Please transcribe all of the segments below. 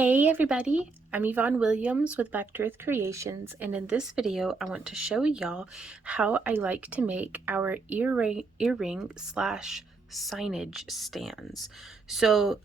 Hey everybody, I'm Yvonne Williams with Back to Earth Creations, and in this video I want to show y'all how I like to make our earring slash signage stands. So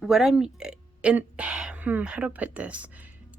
what I'm in how to put this?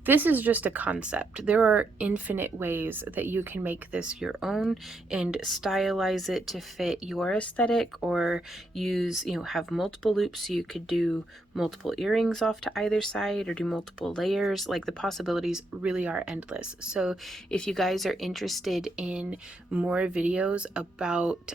This is just a concept. There are infinite ways that you can make this your own and stylize it to fit your aesthetic, or use, have multiple loops so you could do multiple earrings off to either side or do multiple layers. Like, the possibilities really are endless. So if you guys are interested in more videos about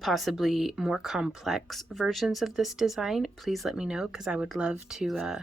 possibly more complex versions of this design, please let me know, because I would love to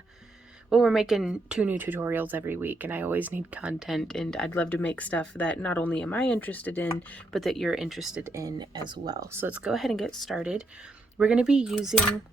well, we're making 2 new tutorials every week, and I always need content, and I'd love to make stuff that not only am I interested in, but that you're interested in as well. So let's go ahead and get started. We're going to be using,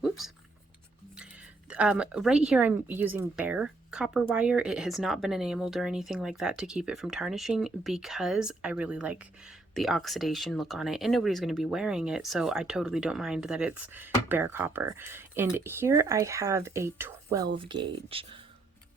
right here I'm using bare copper wire. It has not been enameled or anything like that to keep it from tarnishing, because I really like the oxidation look on it, and nobody's going to be wearing it, so I totally don't mind that it's bare copper. And here I have a 12 gauge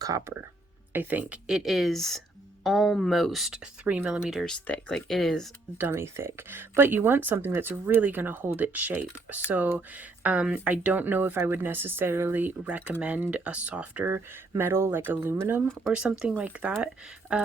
copper. I think it is almost 3 millimeters thick. Like, it is dummy thick, but you want something that's really going to hold its shape. So I don't know if I would necessarily recommend a softer metal like aluminum or something like that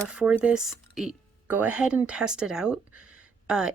for this. Go ahead and test it out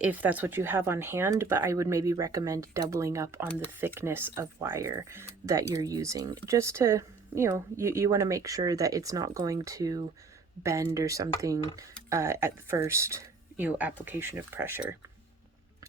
if that's what you have on hand, but I would maybe recommend doubling up on the thickness of wire that you're using, just to, you want to make sure that it's not going to bend or something at first, application of pressure.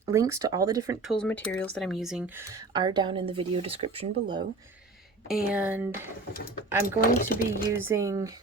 Links to all the different tools and materials that I'm using are down in the video description below. And I'm going to be using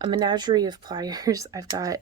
a menagerie of pliers. I've got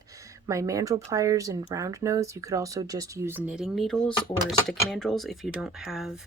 my mandrel pliers and round nose. You could also just use knitting needles or stick mandrels if you don't have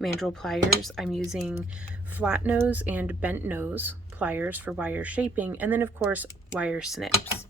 mandrel pliers. I'm using flat nose and bent nose pliers for wire shaping, and then of course wire snips.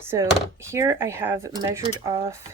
So here I have measured off.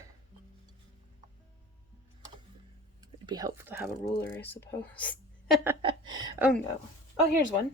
It'd be helpful to have a ruler, I suppose. Oh no. Oh, here's one.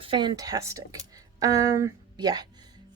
Fantastic. Yeah,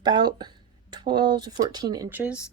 about 12 to 14 inches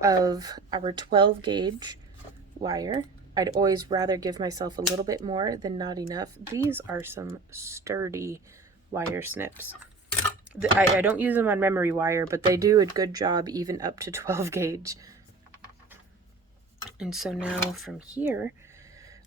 of our 12 gauge wire. I'd always rather give myself a little bit more than not enough. These are some sturdy wire snips. I don't use them on memory wire, but they do a good job even up to 12 gauge. And so now from here,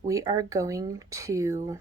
we are going to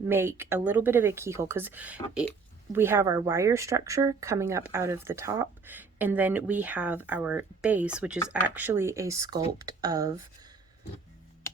make a little bit of a keyhole, because we have our wire structure coming up out of the top, and then we have our base, which is actually a sculpt of,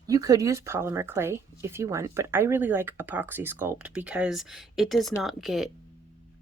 you could use polymer clay if you want, but I really like Apoxie Sculpt because it does not get,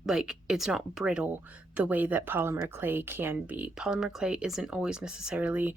like, it's not brittle the way that polymer clay can be. Polymer clay isn't always necessarily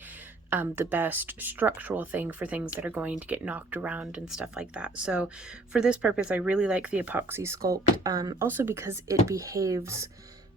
the best structural thing for things that are going to get knocked around and stuff like that. So for this purpose, I really like the Apoxie Sculpt, also because it behaves,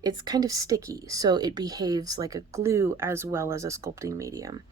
it's kind of sticky, so it behaves like a glue as well as a sculpting medium.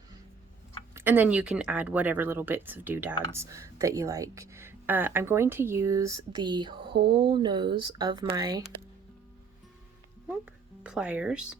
And then you can add whatever little bits of doodads that you like. I'm going to use the whole nose of my pliers.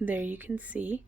There you can see.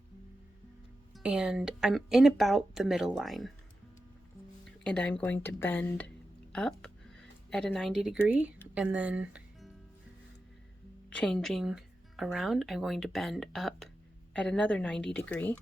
And I'm in about the middle line. And I'm going to bend up at a 90 degree, and then changing around, I'm going to bend up at another 90 degree.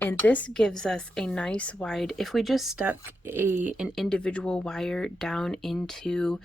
And this gives us a nice wide, if we just stuck an individual wire down into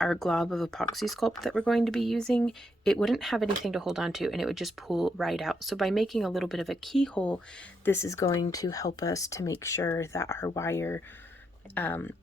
our glob of Apoxie Sculpt that we're going to be using, it wouldn't have anything to hold on to, and it would just pull right out. So by making a little bit of a keyhole, this is going to help us to make sure that our wire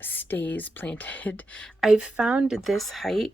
stays planted. I've found this height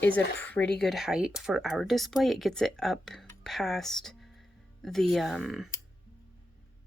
is a pretty good height for our display. It gets it up past the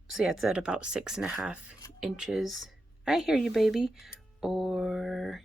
so yeah, it's at about 6.5 inches. I hear you, baby. Or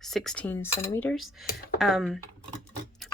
16 centimeters. You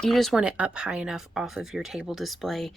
just want it up high enough off of your table display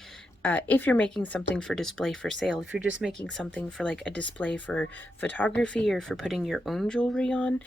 if you're making something for display for sale. If you're just making something for like a display for photography or for putting your own jewelry on,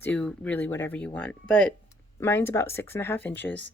do really whatever you want. But mine's about 6.5 inches.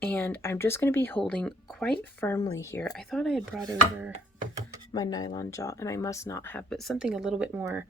And I'm just going to be holding quite firmly here. I thought I had brought over my nylon jaw, and I must not have, but something a little bit more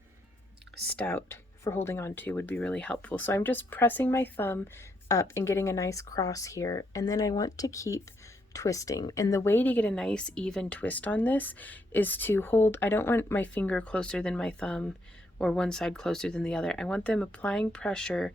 stout for holding on to would be really helpful. So I'm just pressing my thumb up and getting a nice cross here, and then I want to keep twisting. And the way to get a nice even twist on this is to hold, I don't want my finger closer than my thumb or one side closer than the other. I want them applying pressure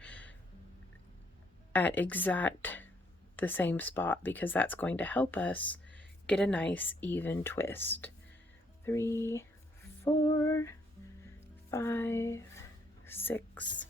at exact the same spot, because that's going to help us get a nice even twist. 3, 4, 5, 6.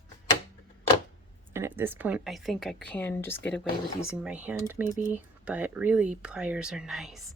And at this point, I think I can just get away with using my hand maybe, but really pliers are nice.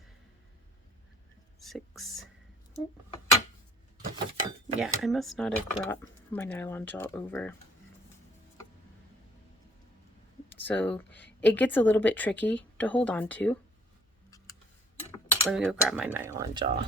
6. Yeah, I must not have brought my nylon jaw over. So it gets a little bit tricky to hold on to. Let me go grab my nylon jaw.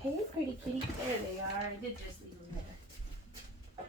Hey, pretty kitty. There they are. I did just leave them there.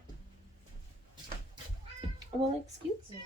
Well, excuse me.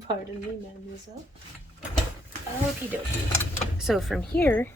Pardon me, mademoiselle. Okie dokie. So from here,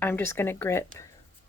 I'm just going to grip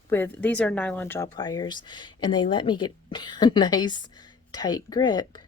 with, these are nylon jaw pliers, and they let me get a nice tight grip.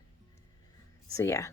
So yeah,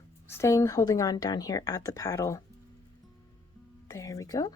holding on down here at the paddle. There we go.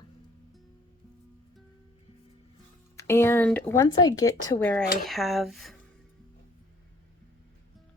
And once I get to where I have,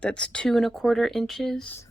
that's 2 1/4 inches,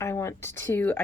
I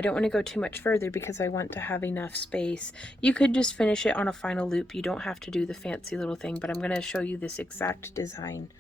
don't want to go too much further because I want to have enough space. You could just finish it on a final loop. You don't have to do the fancy little thing, but I'm going to show you this exact design,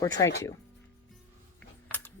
or try to.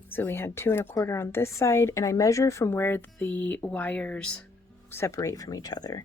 So we had 2 1/4 on this side, and I measure from where the wires separate from each other.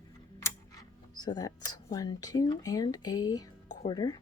So that's 1, 2 1/4.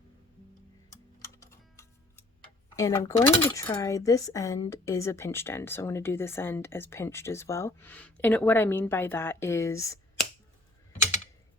And I'm going to try, this end is a pinched end, so I'm going to do this end as pinched as well. And what I mean by that is,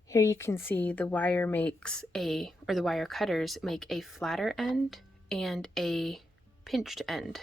here you can see the wire makes the wire cutters make a flatter end and a pinched end.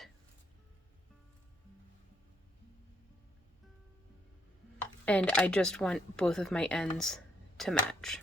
And I just want both of my ends to match.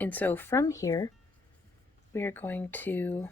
And so from here, we are going to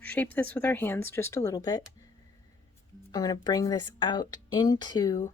shape this with our hands just a little bit. I'm going to bring this out into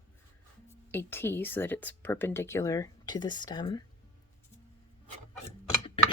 a T so that it's perpendicular to the stem.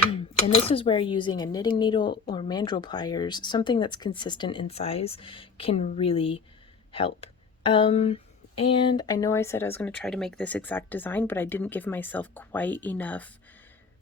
And this is where using a knitting needle or mandrel pliers, something that's consistent in size, can really help. And I know I said I was going to try to make this exact design, but I didn't give myself quite enough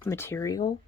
material.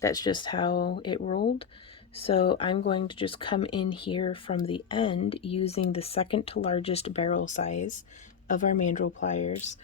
That's just how it rolled. So I'm going to just come in here from the end using the second to largest barrel size of our mandrel pliers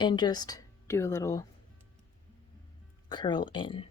and just do a little curl in.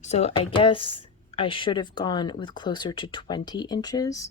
So I guess I should have gone with closer to 20 inches.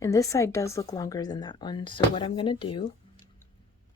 And this side does look longer than that one. So what I'm going to do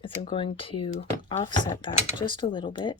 is I'm going to offset that just a little bit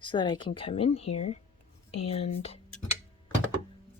so that I can come in here and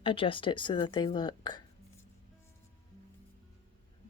adjust it so that they look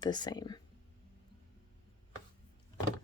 the same. And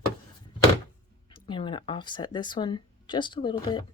I'm going to offset this one just a little bit.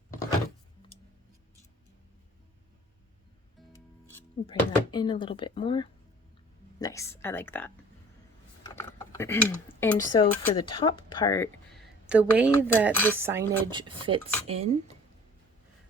And bring that in a little bit more. Nice, I like that. And so for the top part, the way that the signage fits in,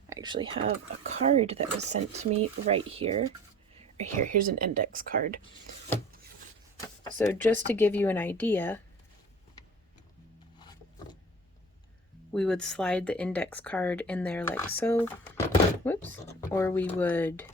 I actually have a card that was sent to me right here. Here's an index card. So just to give you an idea, we would slide the index card in there like so, whoops, or we would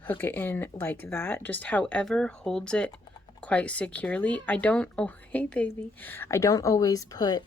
hook it in like that, just however holds it quite securely. I don't, oh hey baby, I don't always put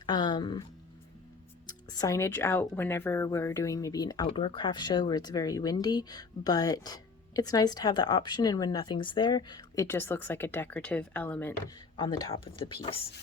signage out whenever we're doing maybe an outdoor craft show where it's very windy, but it's nice to have the option, and when nothing's there, it just looks like a decorative element on the top of the piece.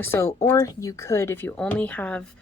So, or you could, if you only have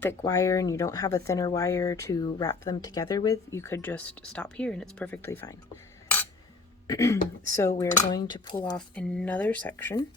thick wire and you don't have a thinner wire to wrap them together with, you could just stop here and it's perfectly fine. So we're going to pull off another section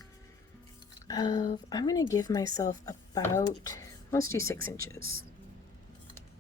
of, I'm going to give myself about, let's do 6 inches.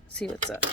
See what's up.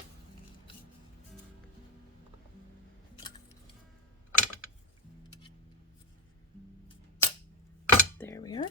There we are.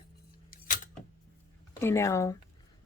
And now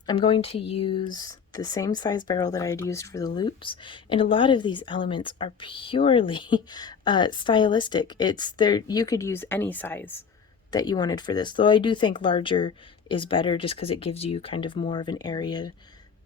I'm going to use the same size barrel that I had used for the loops, and a lot of these elements are purely stylistic. It's there, you could use any size that you wanted for this, though I do think larger is better just because it gives you kind of more of an area,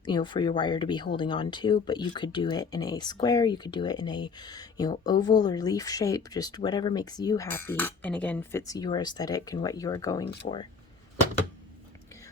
you know, for your wire to be holding on to. But you could do it in a square, you could do it in a, you know, oval or leaf shape, just whatever makes you happy and again fits your aesthetic and what you're going for.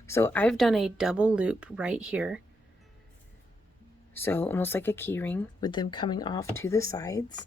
So I've done a double loop right here, so almost like a key ring with them coming off to the sides.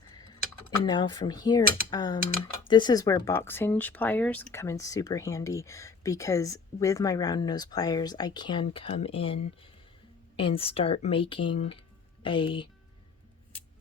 And now from here, this is where box hinge pliers come in super handy, because with my round nose pliers I can come in and start making a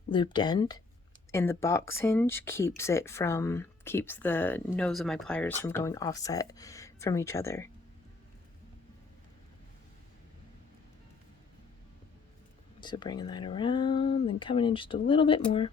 looped end, and the box hinge keeps the nose of my pliers from going offset from each other. So bringing that around, then coming in just a little bit more.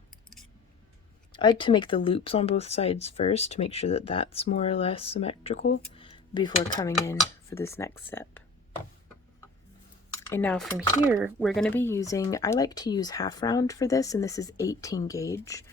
I like to make the loops on both sides first to make sure that that's more or less symmetrical before coming in for this next step. And now from here, we're going to be using, I like to use half round for this, and this is 18 gauge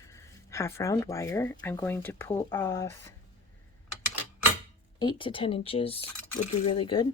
half round wire. I'm going to pull off 8 to 10 inches would be really good.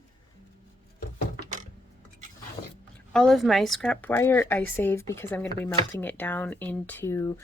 All of my scrap wire I save because I'm going to be melting it down into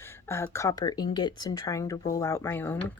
copper ingots and trying to roll out my own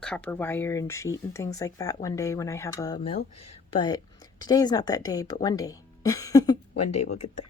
copper wire and sheet and things like that one day when I have a mill. But today is not that day, but one day. One day we'll get there.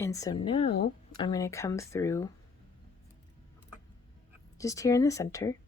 And so now I'm going to come through just here in the center,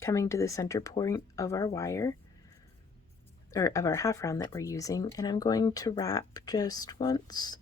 coming to the center point of our wire, or of our half round that we're using, and I'm going to wrap just once,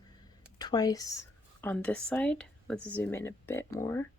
twice on this side. Let's zoom in a bit more.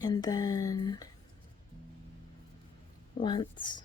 And then once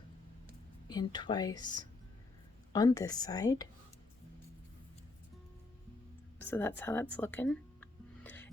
and twice on this side. So that's how that's looking.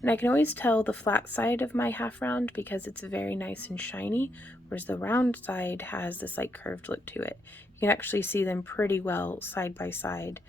And I can always tell the flat side of my half round because it's very nice and shiny, whereas the round side has this like curved look to it. You can actually see them pretty well side by side,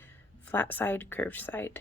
flat side, curved side,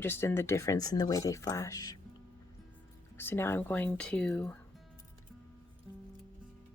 just in the difference in the way they flash. So now I'm going to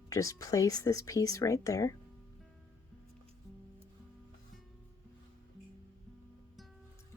just place this piece right there.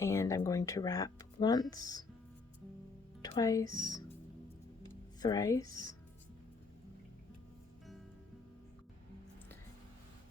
And I'm going to wrap once, twice, thrice.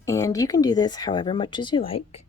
And you can do this however much as you like.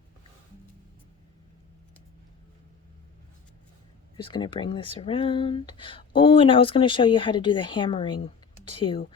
Just going to bring this around. Oh, and I was going to show you how to do the hammering too.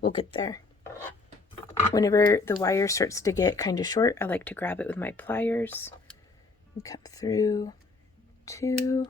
We'll get there. Whenever the wire starts to get kind of short, I like to grab it with my pliers and cut through 2.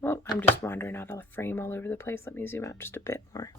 Well, I'm just wandering out of the frame all over the place. Let me zoom out just a bit more.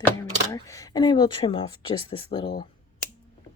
There we are. And I will trim off just this little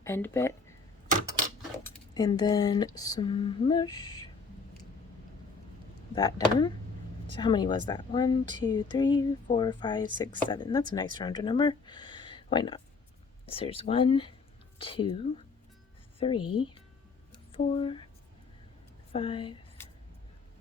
end bit. And then smush that down. So how many was that? 1, 2, 3, 4, 5, 6, 7. That's a nice rounded number. Why not? So there's 1, 2, 3, 4, 5,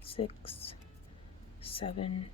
6, 7.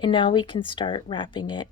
And now we can start wrapping it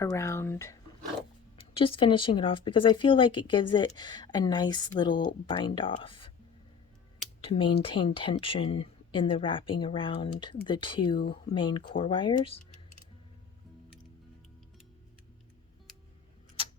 around, just finishing it off because I feel like it gives it a nice little bind off. to maintain tension in the wrapping around the two main core wires.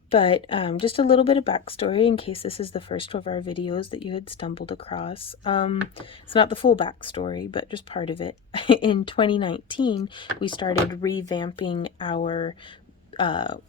But just a little bit of backstory in case this is the first of our videos that you had stumbled across. It's not the full backstory, but just part of it. In 2019, we started revamping our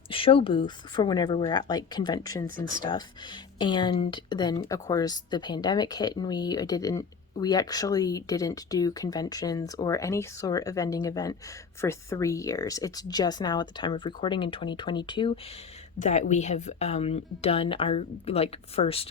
show booth for whenever we're at like conventions and stuff. And then of course the pandemic hit, and we actually didn't do conventions or any sort of vending event for 3 years. It's just now at the time of recording in 2022 that we have done our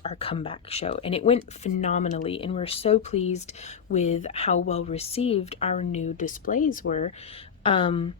our comeback show, and it went phenomenally, and we're so pleased with how well received our new displays were. And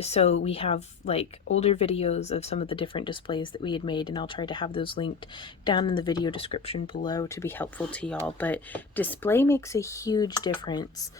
so we have like older videos of some of the different displays that we had made, and I'll try to have those linked down in the video description below to be helpful to y'all. But display makes a huge difference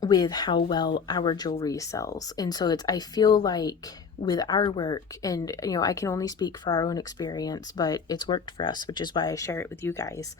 with how well our jewelry sells. And so I feel like with our work, and you know, I can only speak for our own experience, but it's worked for us, which is why I share it with you guys.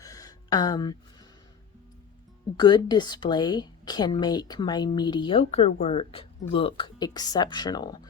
Good display can make my mediocre work look exceptional,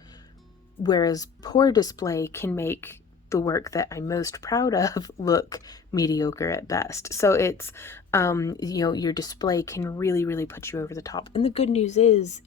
whereas poor display can make the work that I'm most proud of look mediocre at best. So it's you know, your display can really put you over the top. And the good news is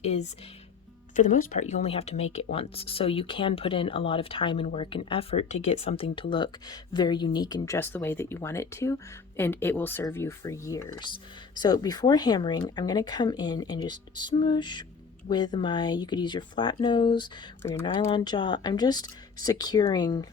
for the most part, you only have to make it once. So you can put in a lot of time and work and effort to get something to look very unique in just the way that you want it to, and it will serve you for years. So before hammering, I'm going to come in and just smoosh with my, you could use your flat nose or your nylon jaw. I'm just securing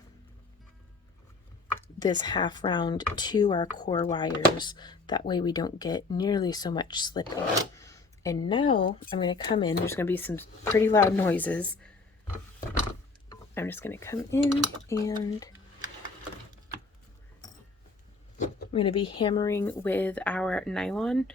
this half round to our core wires. That way we don't get nearly so much slipping. And now I'm going to come in. There's going to be some pretty loud noises. I'm just going to come in and I'm going to be hammering with our nylon.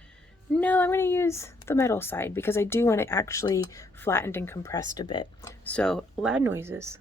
No, I'm going to use the metal side because I do want it actually flattened and compressed a bit. So loud noises.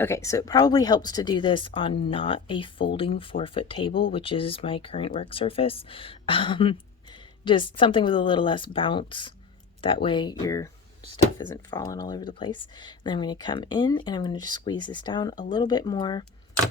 Okay, so it probably helps to do this on not a folding 4-foot table, which is my current work surface. Just something with a little less bounce. That way your stuff isn't falling all over the place. And then I'm going to come in and I'm going to just squeeze this down a little bit more.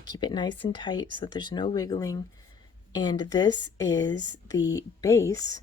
Keep it nice and tight so that there's no wiggling. And this is the base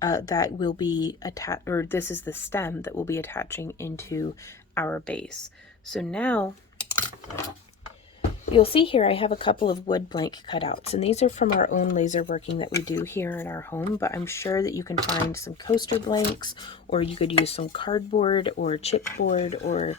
that will be attached, or this is the stem that will be attaching into our base. So now you'll see here I have a couple of wood blank cutouts, and these are from our own laser working that we do here in our home, but I'm sure that you can find some coaster blanks, or you could use some cardboard or chipboard, or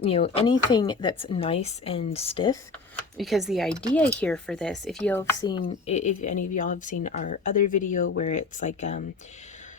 you know, anything that's nice and stiff. Because the idea here for this, if any of y'all have seen our other video where it's like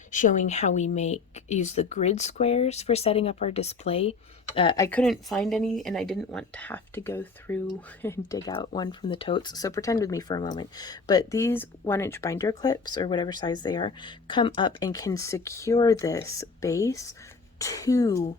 showing how we use the grid squares for setting up our display. I couldn't find any, and I didn't want to have to go through and dig out one from the totes, so pretend with me for a moment. But these 1-inch binder clips, or whatever size they are, come up and can secure this base to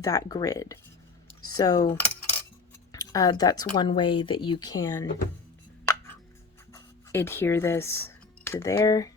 that grid. So that's one way that you can adhere this to there,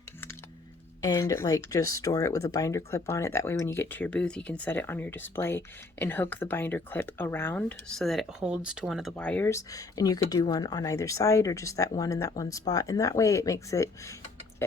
and like just store it with a binder clip on it. That way when you get to your booth, you can set it on your display and hook the binder clip around so that it holds to one of the wires. And you could do one on either side, or just that one in that one spot. And that way it makes it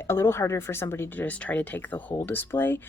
a little harder for somebody to just try to take the whole display.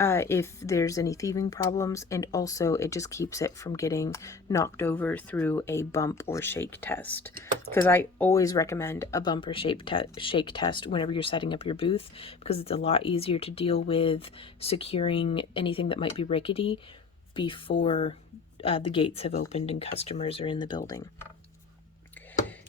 if there's any thieving problems, and also it just keeps it from getting knocked over through a bump or shake test. Because I always recommend a bump or shake test whenever you're setting up your booth, because it's a lot easier to deal with securing anything that might be rickety before the gates have opened and customers are in the building.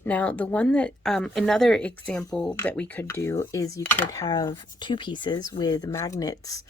Now, the one that, another example that we could do is you could have two pieces with magnets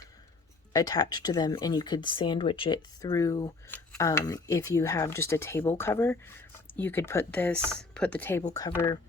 attached to them, and you could sandwich it through. If you have just a table cover, you could put the table cover,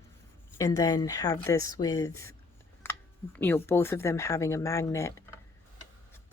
and then have this with, both of them having a magnet,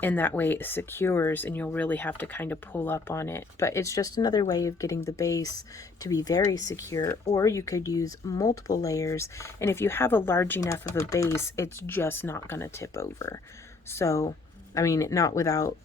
and that way it secures, and you'll really have to kind of pull up on it. But it's just another way of getting the base to be very secure. Or you could use multiple layers, and if you have a large enough of a base, it's just not going to tip over. So I mean, not without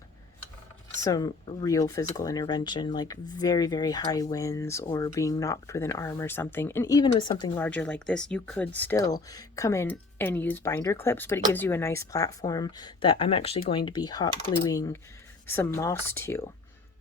some real physical intervention, like very, very high winds or being knocked with an arm or something. And even with something larger like this, you could still come in and use binder clips, but it gives you a nice platform that I'm actually going to be hot gluing some moss to,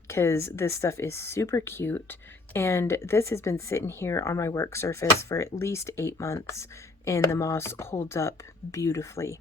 because this stuff is super cute. And this has been sitting here on my work surface for at least 8 months, and the moss holds up beautifully.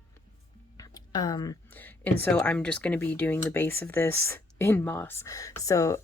And so I'm just going to be doing the base of this in moss. So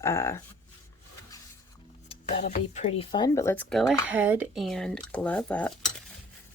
that'll be pretty fun. But let's go ahead and glove up.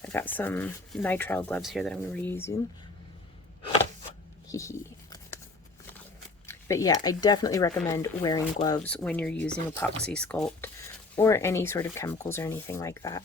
I've got some nitrile gloves here that I'm going to be using. But yeah, I definitely recommend wearing gloves when you're using Apoxie Sculpt or any sort of chemicals or anything like that.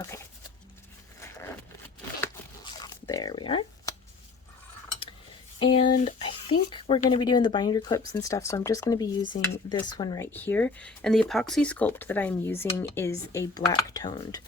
Okay. There we are. And I think we're going to be doing the binder clips and stuff, so I'm just going to be using this one right here. And the Apoxie Sculpt that I'm using is a black toned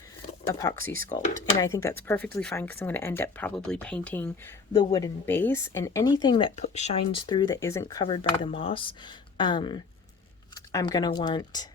Apoxie Sculpt, and I think that's perfectly fine because I'm going to end up probably painting the wooden base, and anything that shines through that isn't covered by the moss, I'm going to want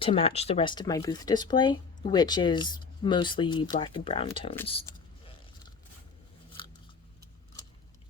to match the rest of my booth display, which is mostly black and brown tones.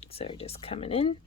So we're just coming in.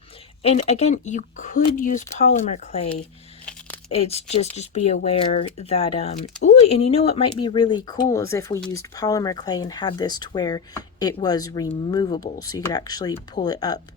And again, you could use polymer clay. It's just be aware that, ooh, and you know what might be really cool is if we used polymer clay and had this to where it was removable. So you could actually pull it up,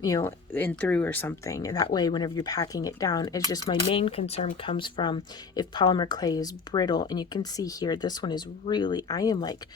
in through or something. And that way, whenever you're packing it down, it's just my main concern comes from if polymer clay is brittle. And you can see here, this one is really, I am like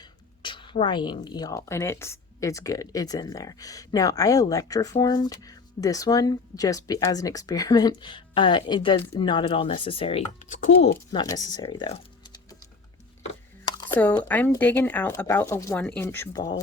trying, y'all, and it's good. It's in there. Now, I electroformed this one just as an experiment. It does not at all necessary. It's cool, not necessary though. So I'm digging out about a 1-inch ball.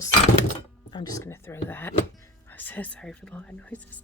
I'm just gonna throw that. I'm so sorry for the loud noises.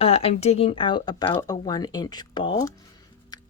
I'm digging out about a 1-inch ball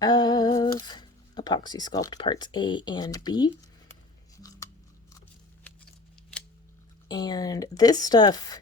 of Apoxie Sculpt parts A and B. And this stuff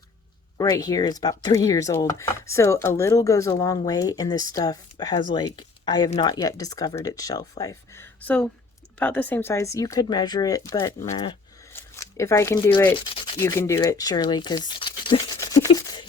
right here is about 3 years old. So a little goes a long way, and this stuff has, like, I have not yet discovered its shelf life. So about the same size. You could measure it, but meh. If I can do it, you can do it, surely, because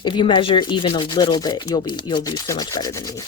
if you measure even a little bit, you'll do so much better than me.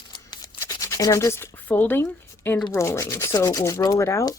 And I'm just folding and rolling. So we'll roll it out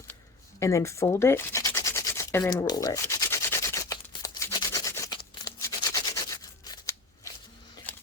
and then fold it and then roll it.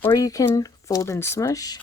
Or you can fold and smush.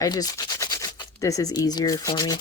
This is easier for me.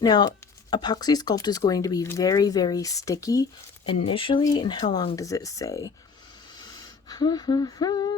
Now, Apoxie Sculpt is going to be very, very sticky initially. And how long does it say?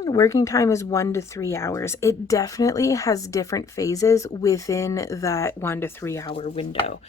Working time is 1 to 3 hours. It definitely has different phases within that 1 to 3 hour window.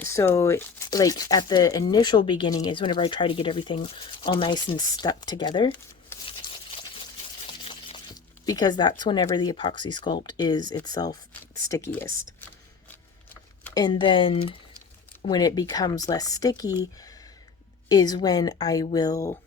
So like at the initial beginning is whenever I try to get everything all nice and stuck together, because that's whenever the Apoxie Sculpt is itself stickiest. And then when it becomes less sticky is when I will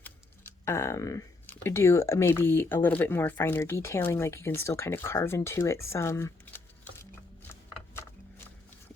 do maybe a little bit more finer detailing, like you can still kind of carve into it some.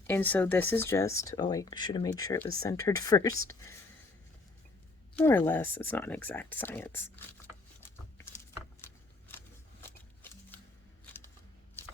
And so this is just, oh, I should have made sure it was centered first. More or less, it's not an exact science.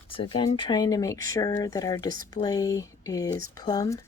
So again, trying to make sure that our display is plumb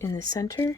in the center,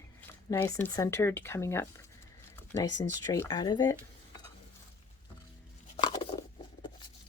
nice and centered, coming up nice and straight out of it.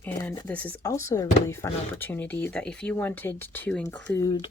And this is also a really fun opportunity that if you wanted to include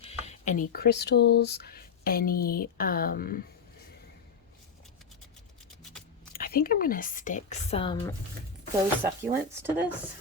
any crystals, any, I think I'm going to stick some faux succulents to this.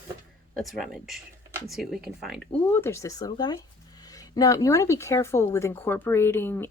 Let's rummage and see what we can find. Ooh, there's this little guy. Now, you want to be careful with incorporating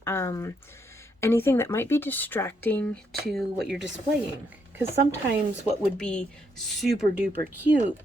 anything that might be distracting to what you're displaying, because sometimes what would be super duper cute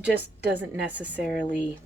just doesn't necessarily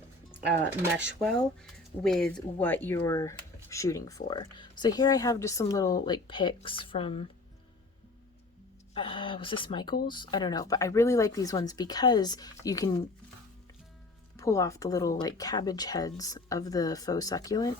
mesh well with what you're shooting for. So here I have just some little like pics from was this Michael's? I don't know, but I really like these ones because you can pull off the little like cabbage heads of the faux succulent,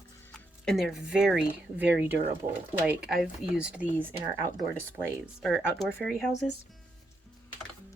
and they're very, very durable. Like, I've used these in our outdoor displays or outdoor fairy houses.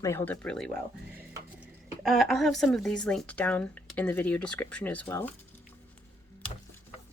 They hold up really well. I'll have some of these linked down in the video description as well.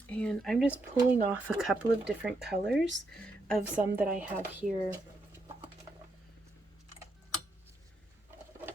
And I'm just pulling off a couple of different colors of some that I have here.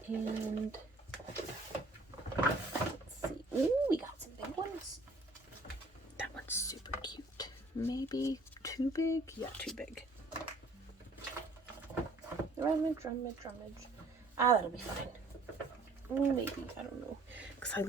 And let's see. Ooh, we got some big ones. That one's super cute. Maybe too big? Yeah, too big. Rummage, rummage, rummage. Ah, that'll be fine. Maybe, I don't know. Because I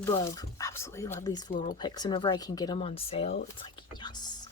absolutely love these floral picks. Whenever I can get them on sale, it's like, yes.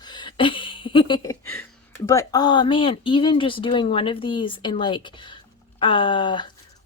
But, oh man, even just doing one of these in like, I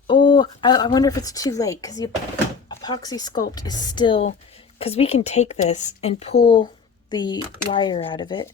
wonder if it's too late. Because the Apoxie Sculpt is still, because we can take this and pull the wire out of it.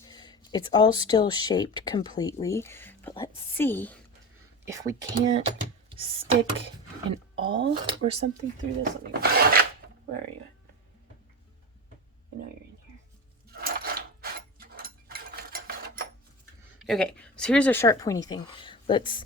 It's all still shaped completely. But let's see if we can't stick an awl or something through this. Let me, where are you at? I know you're in here. Okay, so here's a sharp pointy thing. Let's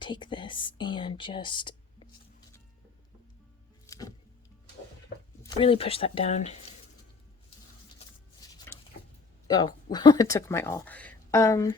take this and just really push that down. Oh, well, it took my awl. There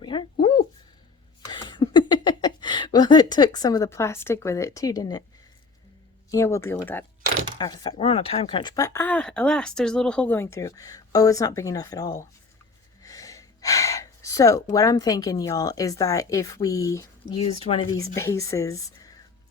we are. Woo! Well, it took some of the plastic with it too, didn't it? Yeah, we'll deal with that after the fact. We're on a time crunch, but alas, there's a little hole going through. Oh, it's not big enough at all. So what I'm thinking, y'all, is that if we used one of these bases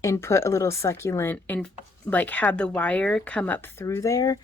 and put a little succulent and like had the wire come up through there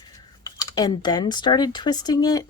and then started twisting it,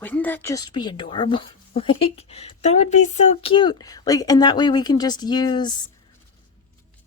wouldn't that just be adorable? Like, that would be so cute. Like, and that way we can just use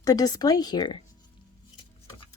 the display here.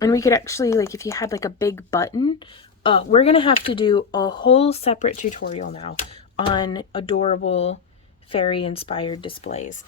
And we could actually, like, if you had like a big button, we're gonna have to do a whole separate tutorial now on adorable fairy inspired displays.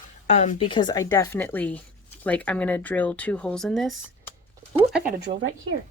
Because I definitely, like, I'm gonna drill 2 holes in this. Ooh, I got a drill right here.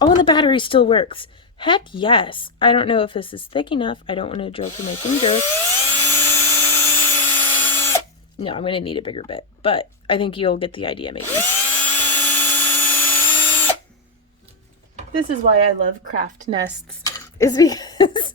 Oh, and the battery still works. Heck yes. I don't know if this is thick enough. I don't want to drill through my finger. No, I'm going to need a bigger bit, but I think you'll get the idea maybe. This is why I love craft nests, is because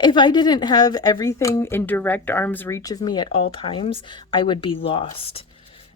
if I didn't have everything in direct arm's reach of me at all times, I would be lost.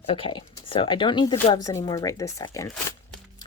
Okay, so I don't need the gloves anymore right this second.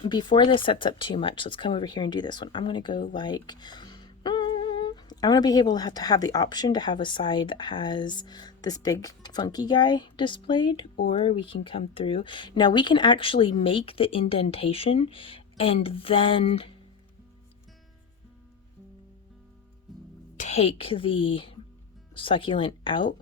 Before this sets up too much, let's come over here and do this one. I'm going to go like, I want to be able to have the option to have a side that has this big funky guy displayed, or we can come through. Now we can actually make the indentation and then take the succulent out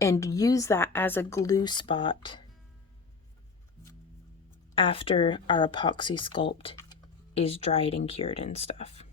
and use that as a glue spot after our Apoxie Sculpt is dried and cured and stuff.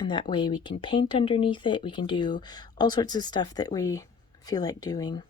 And that way we can paint underneath it. We can do all sorts of stuff that we feel like doing.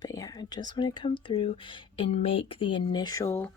But yeah, I just want to come through and make the initial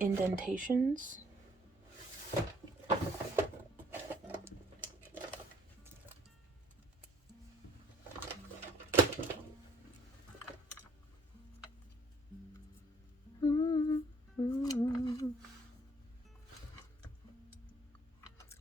indentations.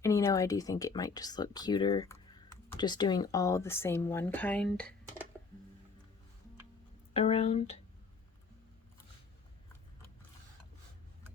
And you know, I do think it might just look cuter just doing all the same one kind around.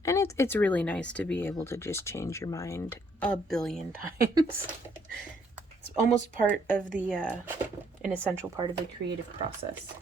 And it's really nice to be able to just change your mind a billion times. It's almost part of the, an essential part of the creative process.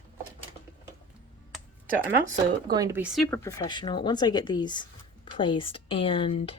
So I'm also going to be super professional once I get these placed, and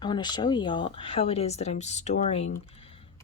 I want to show y'all how it is that I'm storing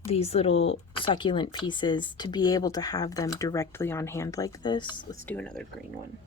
these little succulent pieces to be able to have them directly on hand like this. Let's do another green one.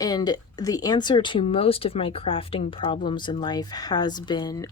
And the answer to most of my crafting problems in life has been,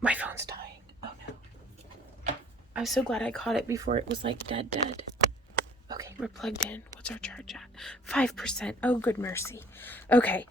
my phone's dying. Oh no. I'm so glad I caught it before it was like dead. Okay, we're plugged in. What's our charge at? 5%. Oh, good mercy. Okay.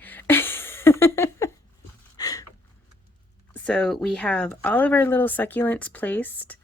So we have all of our little succulents placed,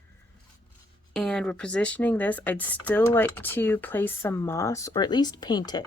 and we're positioning this. I'd still like to place some moss, or at least paint it.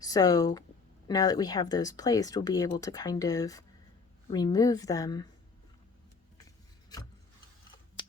So now that we have those placed, we'll be able to kind of remove them.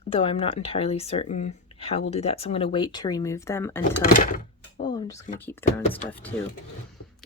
Though I'm not entirely certain how we'll do that, so I'm going to wait to remove them until... Oh, I'm just going to keep throwing stuff too.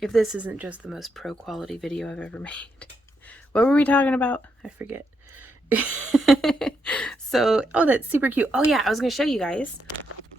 If this isn't just the most pro quality video I've ever made. What were we talking about? I forget. So, oh, that's super cute. Oh yeah, I was going to show you guys.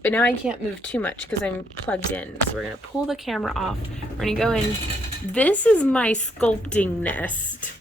But now I can't move too much because I'm plugged in. So we're going to pull the camera off. We're going to go in. This is my sculpting nest.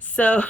So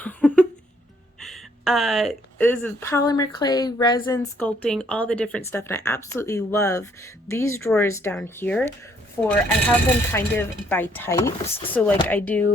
this is polymer clay, resin, sculpting, all the different stuff. And I absolutely love these drawers down here. I have them kind of by types. So like I do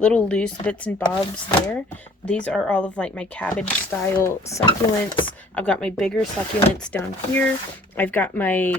little loose bits and bobs there. These are all of like my cabbage style succulents. I've got my bigger succulents down here. I've got my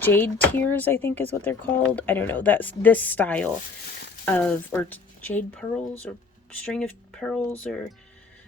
jade tears, I think is what they're called. I don't know. That's this style of, or jade pearls or string of pearls, or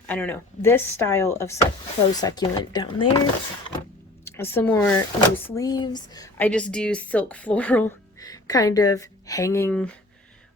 I don't know. This style of close succulent down there. Some more loose leaves. I just do silk floral kind of hanging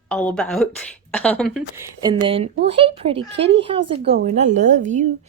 all about. And then, well, hey, pretty kitty, how's it going? I love you.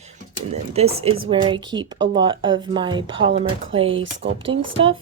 And then this is where I keep a lot of my polymer clay sculpting stuff.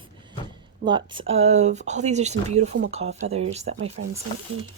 Lots of, oh, these are some beautiful macaw feathers that my friend sent me.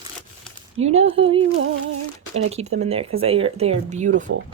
You know who you are. And I keep them in there because they are beautiful.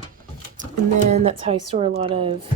And then that's how I store a lot of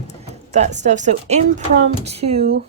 that stuff. So impromptu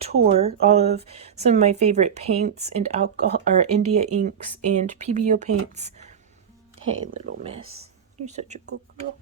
tour all of some of my favorite paints and alcohol or India inks and PBO paints. Hey, little miss, you're such a good girl.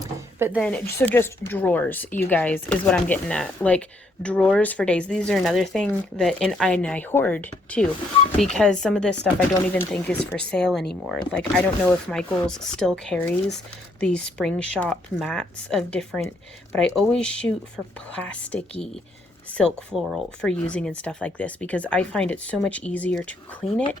But then, so just drawers, you guys, is what I'm getting at. Like drawers for days. These are another thing that, and I hoard too, because some of this stuff I don't even think is for sale anymore. Like I don't know if Michaels still carries these spring shop mats of different, but I always shoot for plasticky silk floral for using and stuff like this, because I find it so much easier to clean it,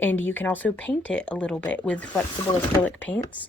and you can also paint it a little bit with flexible acrylic paints.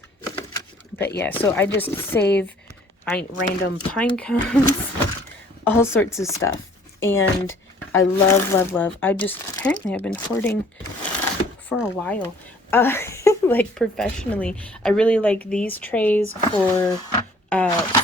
But yeah, so I just save random pine cones, all sorts of stuff. And I love, apparently I've been hoarding for a while. Like professionally, I really like these trays for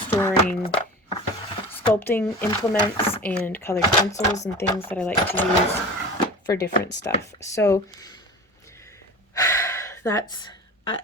storing sculpting implements and colored pencils and things that I like to use for different stuff. So that's,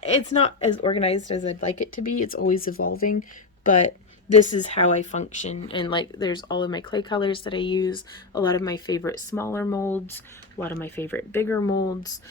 it's not as organized as I'd like it to be. It's always evolving, but this is how I function. And like, there's all of my clay colors that I use, a lot of my favorite smaller molds, a lot of my favorite bigger molds.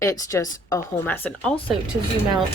It's just a whole mess. And also to zoom out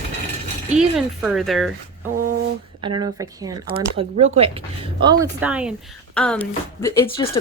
even further, oh, I don't know if I can, I'll unplug real quick. Oh, it's dying. It's just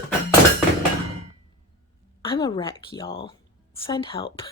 I'm a wreck, y'all. Send help.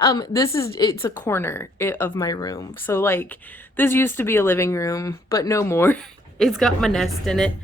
It's a corner of my room. So like, this used to be a living room, but no more. It's got my nest in it.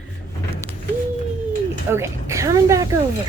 Whee! Okay, coming back over.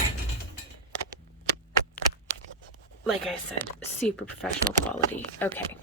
Like I said, super professional quality. Okay.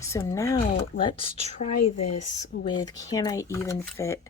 So now let's try this with, can I even fit?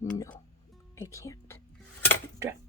No, I can't.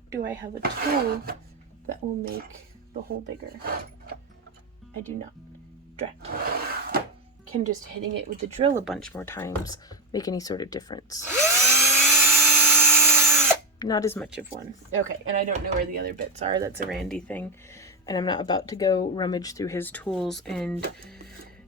Do I have a tool that will make the hole bigger? I do not. Drat. Can just hitting it with the drill a bunch more times make any sort of difference? Not as much of one. Okay, and I don't know where the other bits are. That's a Randy thing. And I'm not about to go rummage through his tools and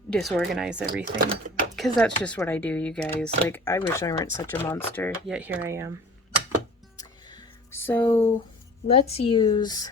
disorganize everything. Because that's just what I do, you guys. Like, I wish I weren't such a monster, yet here I am. So, let's use...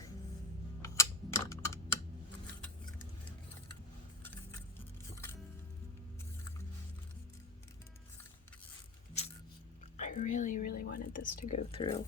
I really, really wanted this to go through.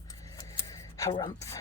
Harumph.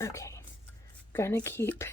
Okay. Gonna keep...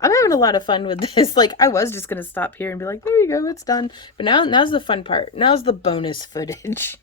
I'm having a lot of fun with this. Like, I was just gonna stop here and be like, there you go, it's done. But now's the fun part. Now's the bonus footage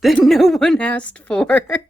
that no one asked for.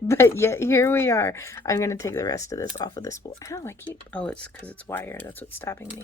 But yet here we are. I'm gonna take the rest of this off of this board. Ow, I keep... Oh, it's because it's wire. That's what's stabbing me.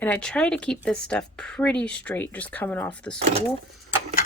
And I try to keep this stuff pretty straight, just coming off the spool.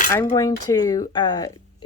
I'm going to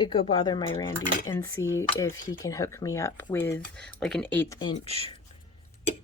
go bother my Randy and see if he can hook me up with like an 1/8 inch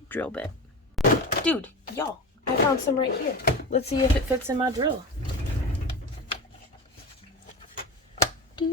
drill bit. Dude, y'all, I found some right here. Let's see if it fits in my drill. There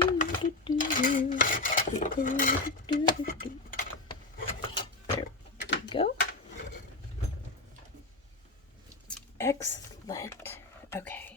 we go. Excellent. Okay.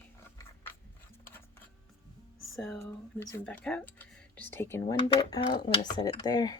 So I'm gonna zoom back out. Just taking one bit out. I'm gonna set it there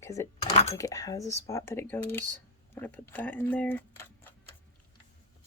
because I don't think it has a spot that it goes. I'm gonna put that in there.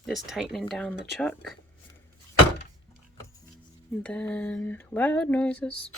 Just tightening down the chuck. And then loud noises.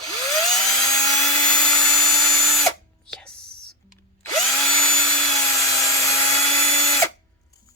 Yes.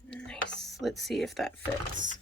Nice. Let's see if that fits.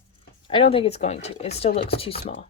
I don't think it's going to. It still looks too small.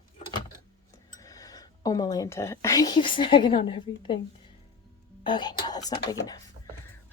Oh, Malanta. I keep snagging on everything. Okay, no, that's not big enough.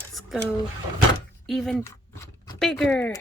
Let's go even bigger.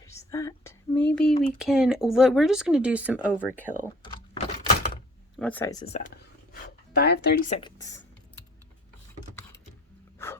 There's that. Maybe we can... Look, we're just going to do some overkill. What size is that? 5/30 seconds.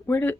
Where does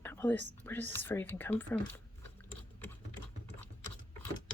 this fur even come from?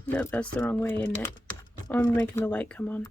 Nope, that's the wrong way, isn't it? Oh, I'm making the light come on.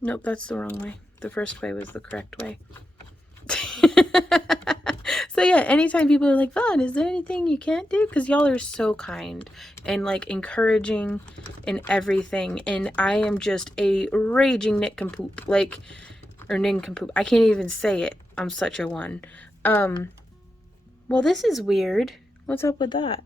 Nope, that's the wrong way. The first way was the correct way. So yeah, anytime people are like, Vaughn, is there anything you can't do? Because y'all are so kind and like encouraging and everything. And I am just a raging nincompoop. Like, or nincompoop. I can't even say it. I'm such a one. Well, this is weird. What's up with that?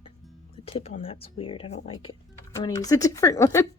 The tip on that's weird. I don't like it. I want to use a different one.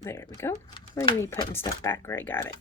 There we go. We're going to be putting stuff back where I got it.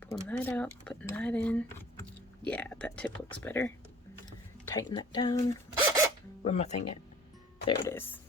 Pulling that out, putting that in. Yeah, that tip looks better. Tighten that down. Where my thing at? There it is.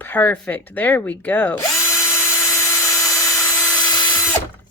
Perfect. There we go.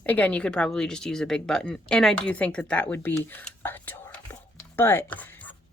Again, you could probably just use a big button. And I do think that that would be adorable. But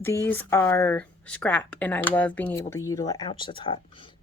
these are scrap. And I love being able to utilize... Ouch, that's hot.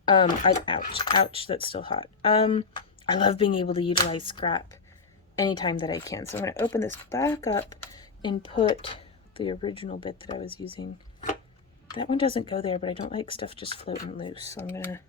Ouch, that's still hot. I love being able to utilize scrap anytime that I can. So I'm going to open this back up and put the original bit that I was using. That one doesn't go there, but I don't like stuff just floating loose. So I'm going to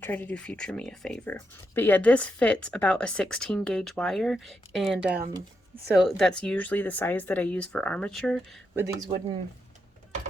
try to do future me a favor. But yeah, this fits about a 16 gauge wire, and so that's usually the size that I use for armature with these wooden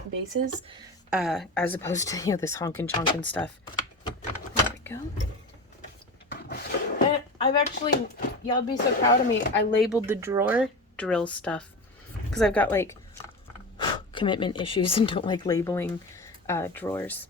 bases, as opposed to, you know, this honkin' chonkin' stuff. There we go. I've actually, y'all be so proud of me. I labeled the drawer drill stuff because I've got like commitment issues and don't like labeling drawers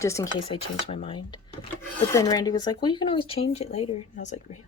just in case I change my mind. But then Randy was like, well, you can always change it later. And I was like, really?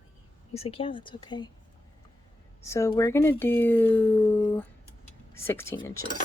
He's like, yeah, that's okay. So we're going to do 16 inches.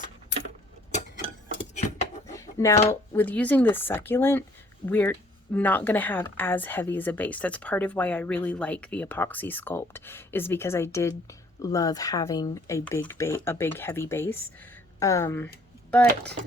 Now, with using this succulent, we're not going to have as heavy as a base. That's part of why I really like the Apoxie Sculpt, is because I did love having a big heavy base. But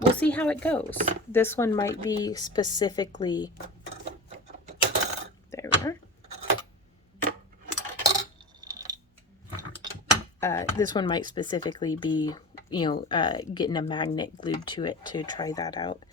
we'll see how it goes. This one might be specifically, there we are. This one might specifically be, getting a magnet glued to it to try that out.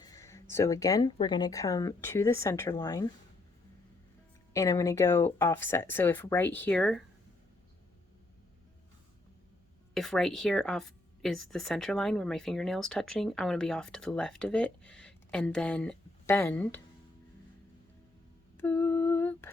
So again, we're going to come to the center line and I'm going to go offset. So if right here off is the center line where my fingernail's touching, I want to be off to the left of it and then bend. Boop.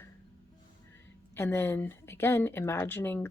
And then again, imagining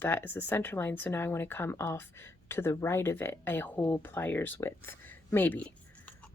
that is the center line. So now I want to come off to the right of it, a whole pliers width. Maybe.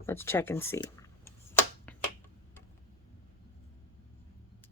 Let's check and see.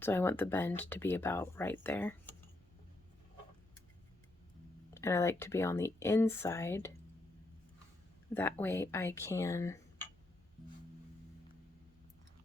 So I want the bend to be about right there. And I like to be on the inside. That way I can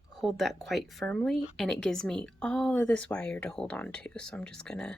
hold that quite firmly and it gives me all of this wire to hold on to. So I'm just gonna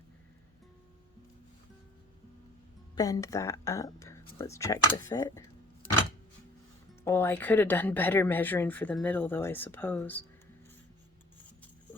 bend that up. Let's check the fit. Oh, I could have done better measuring for the middle though, I suppose.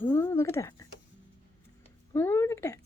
Ooh, look at that. Ooh, look at that.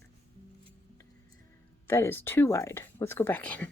That is too wide. Let's go back in.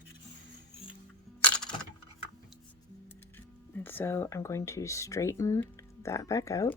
And so I'm going to straighten that back out.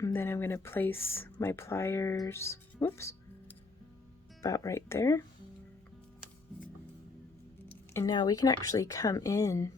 And then I'm going to place my pliers, whoops, about right there. And now we can actually come in.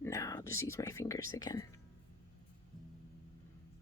Now I'll just use my fingers again.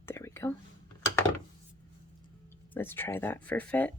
There we go. Let's try that for fit.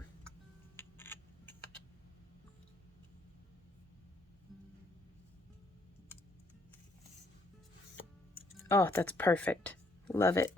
Oh, that's perfect. Love it.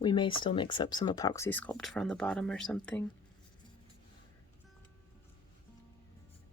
We may still mix up some Epoxy Sculpt on the bottom or something.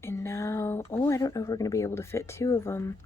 And now, oh, I don't know if we're going to be able to fit two of them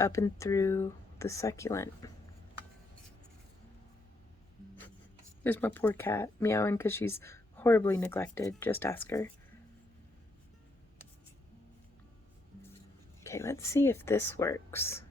up and through the succulent. There's my poor cat meowing because she's horribly neglected. Just ask her. Okay, let's see if this works.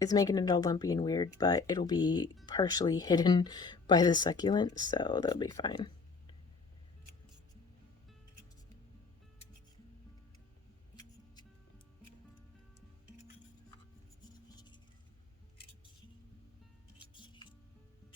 It's making it all lumpy and weird, but it'll be partially hidden by the succulent, so that'll be fine.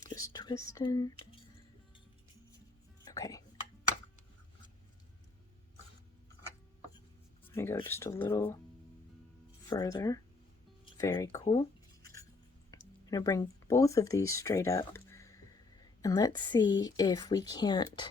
Just twisting. Okay. I'm gonna go just a little further. Very cool. I'm gonna bring both of these straight up and let's see if we can't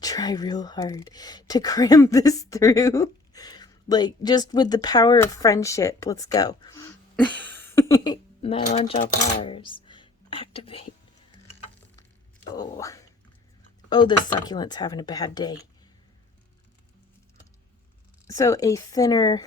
try real hard to cram this through. Like, just with the power of friendship. Let's go. Nylon gel powers. Activate. Oh, this succulent's having a bad day. So a thinner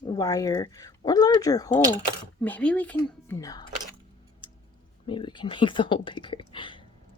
wire or larger hole. Maybe we can, no. Maybe we can make the hole bigger.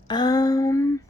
I'm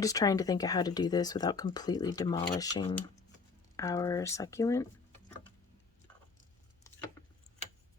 just trying to think of how to do this without completely demolishing our succulent.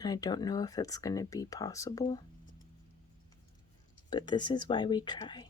And I don't know if it's going to be possible, but this is why we try.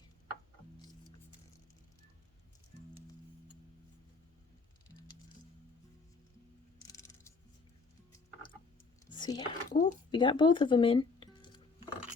So yeah, oh, we got both of them in.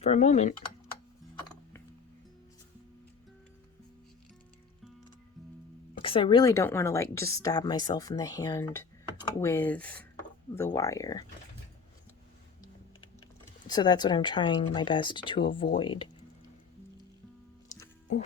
for a moment. Because I really don't want to like just stab myself in the hand with the wire. So that's what I'm trying my best to avoid. Ooh.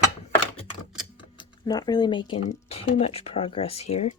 Not really making too much progress here.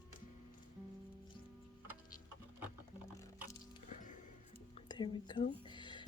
There we go.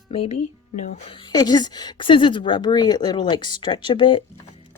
Maybe? No. It just, since it's rubbery, it'll like stretch a bit,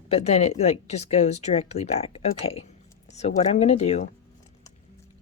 but then it like just goes directly back. Okay. So what I'm going to do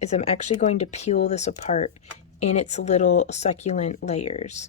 is I'm actually going to peel this apart in its little succulent layers.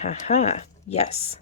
Haha. Yes.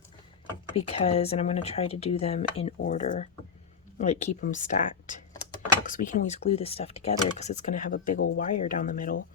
Because, and I'm going to try to do them in order, like keep them stacked. Because we can always glue this stuff together because it's going to have a big old wire down the middle.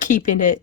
Keeping it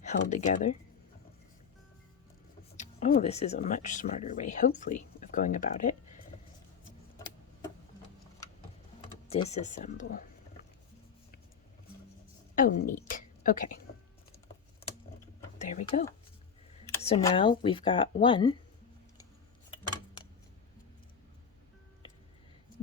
held together. Oh, this is a much smarter way, hopefully, of going about it. Disassemble. Oh, neat. Okay. There we go. So now we've got one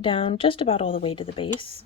down just about all the way to the base.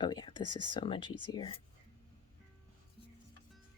Oh yeah, this is so much easier.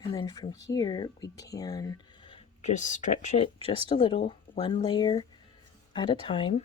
And then from here, we can just stretch it just a little, one layer at a time.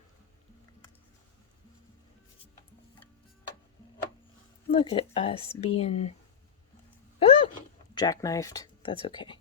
Look at us being jackknifed. That's okay.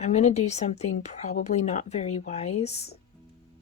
I'm going to do something probably not very wise.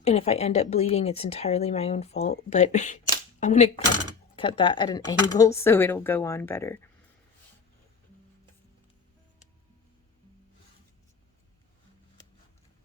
And if I end up bleeding, it's entirely my own fault. But I'm going to cut that at an angle so it'll go on better.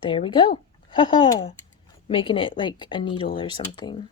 There we go. Haha. Making it like a needle or something.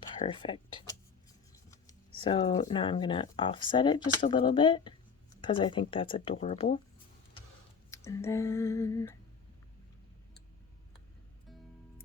Perfect. So now I'm going to offset it just a little bit because I think that's adorable. And then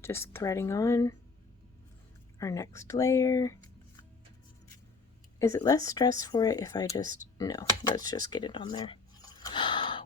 just threading on our next layer. Is it less stress for it if I just, no, let's just get it on there.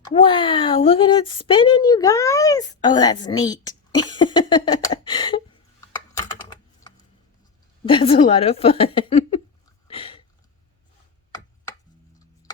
Wow, look at it spinning, you guys. Oh, that's neat. That's a lot of fun.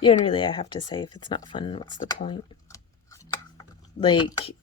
Yeah, and really, I have to say, if it's not fun, what's the point? Like,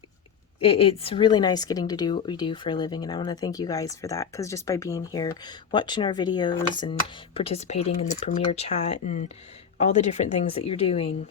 it's really nice getting to do what we do for a living, and I want to thank you guys for that, because just by being here, watching our videos, and participating in the premiere chat, and all the different things that you're doing,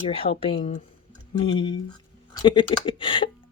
you're helping me.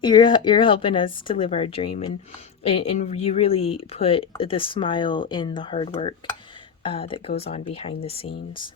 You're helping us to live our dream, and you really put the smile in the hard work that goes on behind the scenes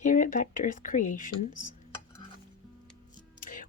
here at Back to Earth Creations.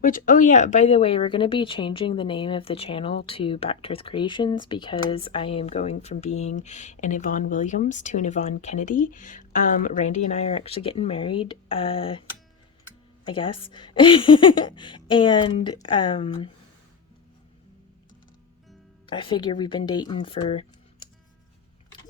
Which, oh yeah, by the way, we're going to be changing the name of the channel to Back to Earth Creations because I am going from being an Yvonne Williams to an Yvonne Kennedy. Randy and I are actually getting married, I guess. And I figure we've been dating for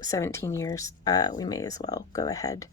17 years. We may as well go ahead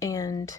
and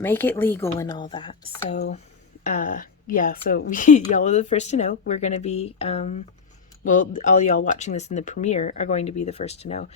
make it legal and all that. So yeah, so y'all are the first to know. We're going to be, well, all y'all watching this in the premiere are going to be the first to know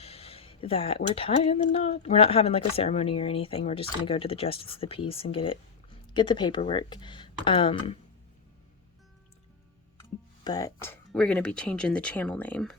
that we're tying the knot. We're not having like a ceremony or anything. We're just going to go to the Justice of the Peace and get the paperwork. But we're going to be changing the channel name.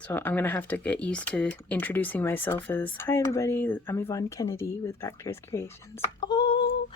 So I'm going to have to get used to introducing myself as, hi everybody, I'm Yvonne Kennedy with Back to Earth Creations. Oh!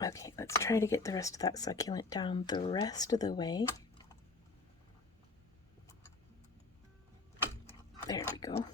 Okay, let's try to get the rest of that succulent down the rest of the way. There we go.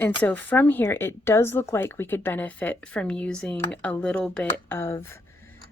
And so from here, it does look like we could benefit from using a little bit of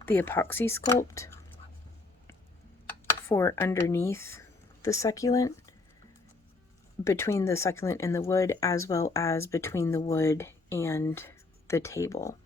the Apoxie Sculpt for underneath the succulent, between the succulent and the wood, as well as between the wood and the table.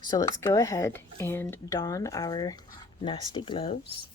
So let's go ahead and don our nasty gloves.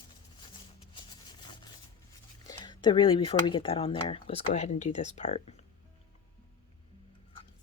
Though really, before we get that on there, let's go ahead and do this part,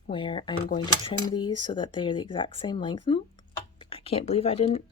where I'm going to trim these so that they are the exact same length. I can't believe I didn't,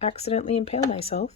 accidentally impale myself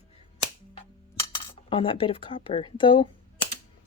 on that bit of copper, though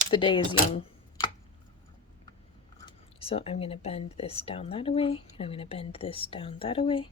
the day is young. So I'm going to bend this down that way, and I'm going to bend this down that way.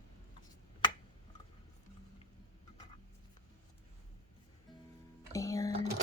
And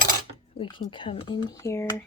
we can come in here.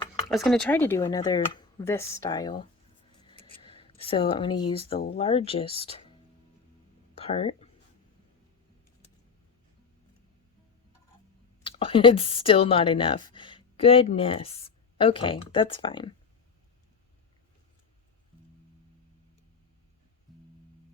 I was going to try to do another this style. So I'm going to use the largest part. Oh, and it's still not enough. Goodness. Okay, that's fine.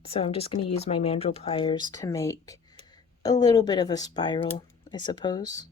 So I'm just going to use my mandrel pliers to make a little bit of a spiral, I suppose.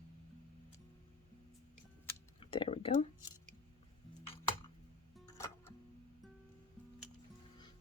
There we go.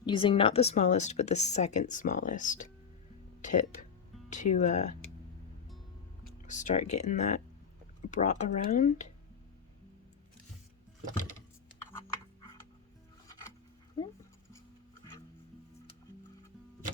Using not the smallest, but the second smallest tip to start getting that brought around.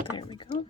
There we go.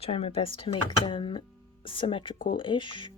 Try my best to make them symmetrical-ish.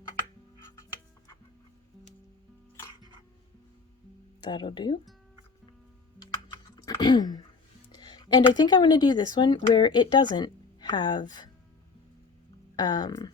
That'll do. And I think I'm going to do this one where it doesn't have the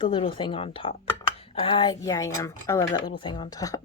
little thing on top. Yeah, I am. I love that little thing on top.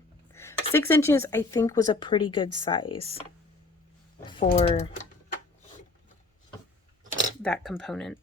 6 inches, I think, was a pretty good size for that component.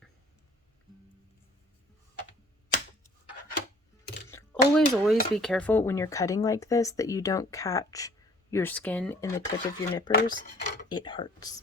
Always be careful when you're cutting like this that you don't catch your skin in the tip of your nippers. It hurts.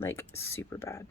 Like, super bad.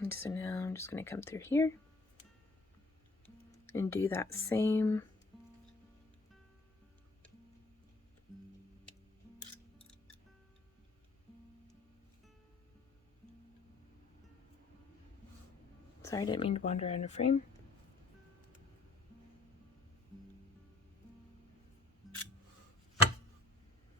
And so now I'm just going to come through here and do that same. Sorry, I didn't mean to wander out of frame.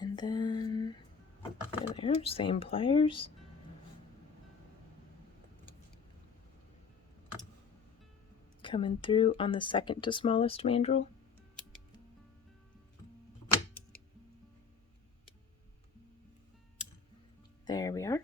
And then, there, same pliers. Coming through on the second to smallest mandrel. There we are.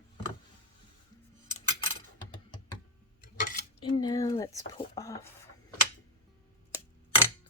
And now let's pull off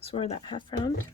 sort of that half round.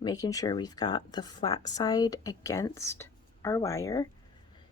Making sure we've got the flat side against our wire,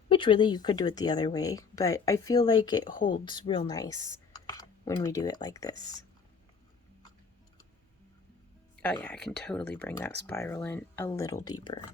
which really you could do it the other way, but I feel like it holds real nice when we do it like this. Oh yeah, I can totally bring that spiral in a little deeper.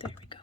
There we go.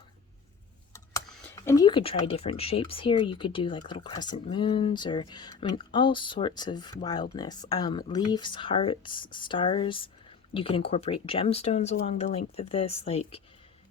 And you could try different shapes here. You could do like little crescent moons, or I mean, all sorts of wildness. Leaves, hearts, stars. You can incorporate gemstones along the length of this. Like,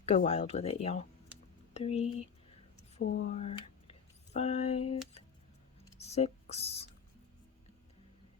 go wild with it, y'all. 3, 4, 5, 6.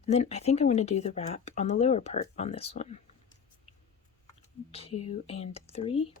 And then I think I'm going to do the wrap on the lower part on this one. 2 and 3.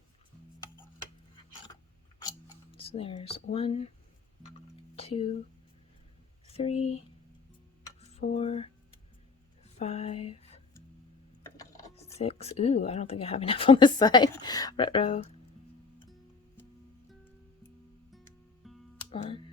So there's 1, 2, 3, 4, 5, 6. Ooh, I don't think I have enough on this side. Retro. 1.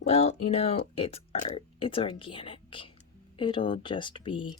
Well, you know, it's art. It's organic. It'll just be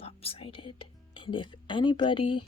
lopsided. And if anybody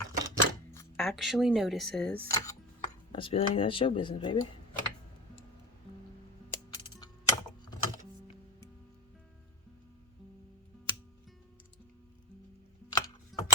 actually notices, let's be like, that's show business, baby.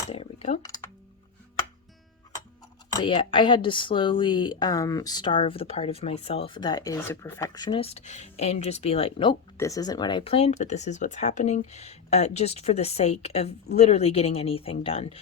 There we go. But yeah, I had to slowly starve the part of myself that is a perfectionist and just be like, nope, this isn't what I planned, but this is what's happening, just for the sake of literally getting anything done.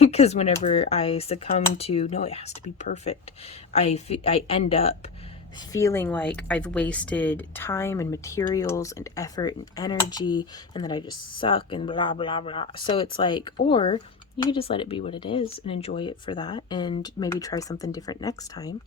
Because whenever I succumb to, no, it has to be perfect, I end up feeling like I've wasted time and materials and effort and energy and that I just suck and blah, blah, blah. So it's like, or you can just let it be what it is and enjoy it for that and maybe try something different next time.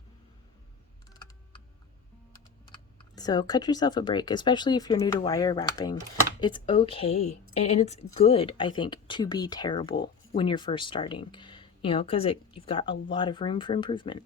So cut yourself a break, especially if you're new to wire wrapping. It's okay. And it's good, I think, to be terrible when you're first starting, you know, because you've got a lot of room for improvement.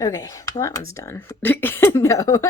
Okay, well, that one's done. No,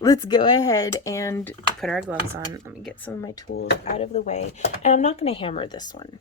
let's go ahead and put our gloves on. Let me get some of my tools out of the way. And I'm not going to hammer this one,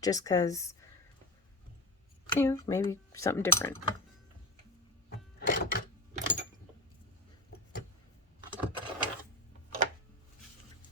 just because, you know, maybe something different.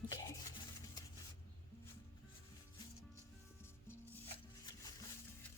Okay.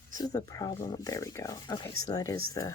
This is the problem. There we go. Okay, so that is the...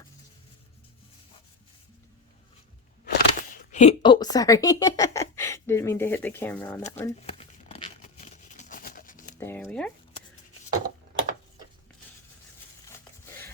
Oh, sorry. Didn't mean to hit the camera on that one. There we are.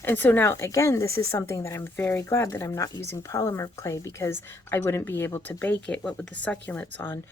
And so now, again, this is something that I'm very glad that I'm not using polymer clay, because I wouldn't be able to bake it, what with the succulents on.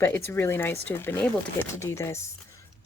But it's really nice to have been able to get to do this,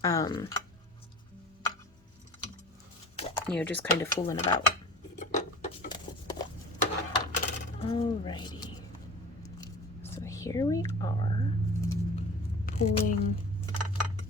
you know, just kind of fooling about. Alrighty. So here we are, pulling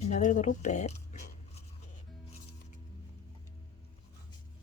another little bit.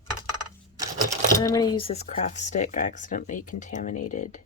And I'm going to use this craft stick I accidentally contaminated,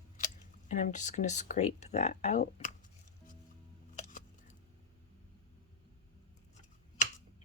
and I'm just going to scrape that out.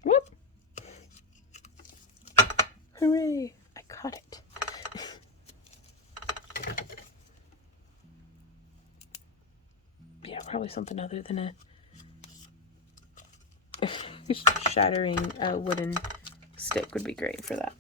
Whoop! Hooray! I caught it. Yeah, probably something other than a shattering wooden stick would be great for that.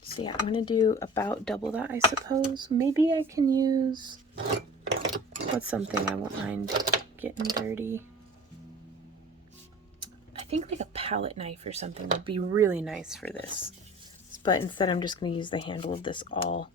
So yeah, I'm going to do about double that, I suppose. Maybe I can use, what's something I won't mind getting dirty? I think like a palette knife or something would be really nice for this. But instead I'm just going to use the handle of this awl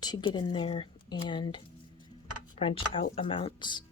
to get in there and wrench out amounts.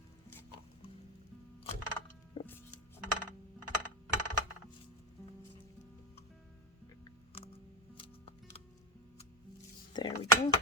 There we go.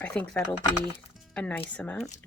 I think that'll be a nice amount.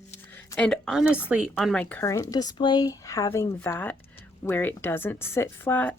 And honestly, on my current display, having that where it doesn't sit flat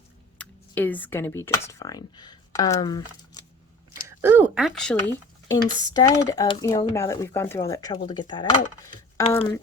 is going to be just fine. Ooh, actually, instead of, you know, now that we've gone through all that trouble to get that out,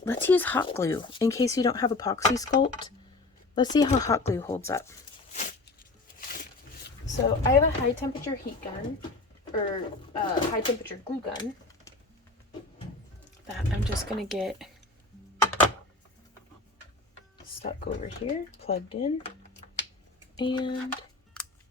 let's use hot glue in case you don't have Apoxie Sculpt. Let's see how hot glue holds up. So I have a high temperature heat gun, or high temperature glue gun, that I'm just going to get stuck over here, plugged in, and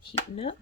heating up.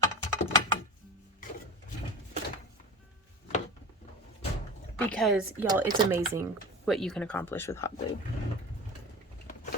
Because, y'all, it's amazing what you can accomplish with hot glue.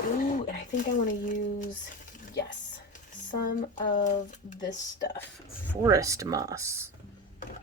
Ooh, and I think I want to use, yes, some of this stuff. Forest moss.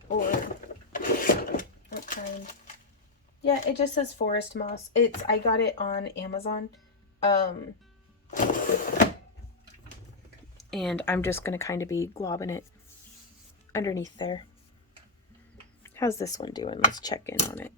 Or, what kind? Yeah, it just says forest moss. I got it on Amazon. And I'm just going to kind of be globbing it underneath there. How's this one doing? Let's check in on it.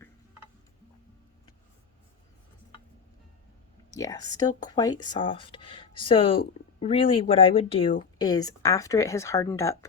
Yeah, still quite soft. So really what I would do is, after it has hardened up,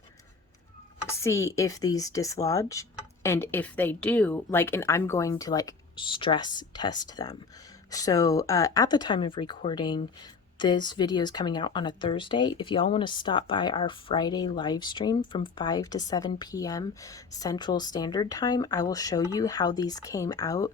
see if these dislodge, and if they do, like, and I'm going to like stress test them. So at the time of recording, this video is coming out on a Thursday. If y'all want to stop by our Friday live stream from 5 to 7 p.m. Central Standard Time, I will show you how these came out,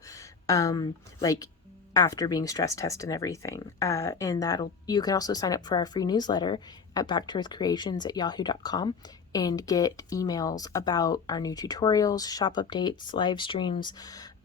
like after being stress tested and everything. And you can also sign up for our free newsletter at backtoearthcreations@yahoo.com and get emails about our new tutorials, shop updates, live streams,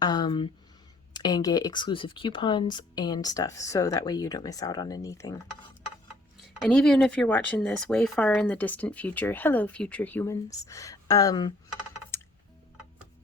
and get exclusive coupons and stuff, so that way you don't miss out on anything. And even if you're watching this way far in the distant future, hello future humans,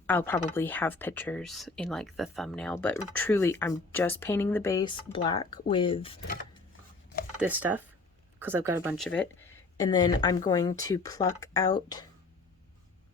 I'll probably have pictures in like the thumbnail, but truly I'm just painting the base black with this stuff because I've got a bunch of it. And then I'm going to pluck out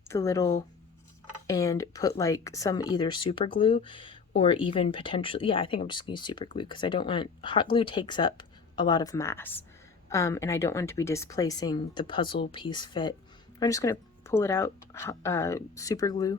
the little and put like some either super glue or even potentially, yeah, I think I'm just gonna use super glue because I don't want, hot glue takes up a lot of mass. And I don't want to be displacing the puzzle piece fit. I'm just gonna pull it out, super glue,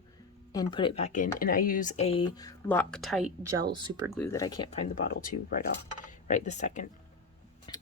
and put it back in. And I use a Loctite gel super glue that I can't find the bottle to right this second.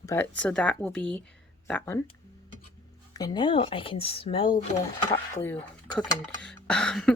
But so that will be that one. And now I can smell the hot glue cooking.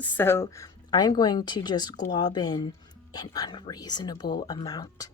So I'm going to just glob in an unreasonable amount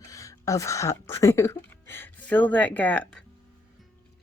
of hot glue. Fill that gap.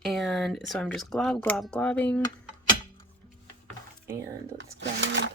And so I'm just globbing. And let's grab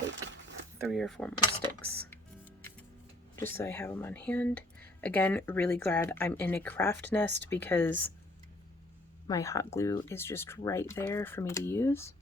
like 3 or 4 more sticks, just so I have them on hand. Again, really glad I'm in a craft nest because my hot glue is just right there for me to use.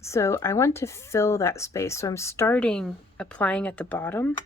So I want to fill that space, so I'm starting applying at the bottom.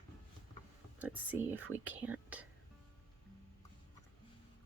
Let's see if we can't.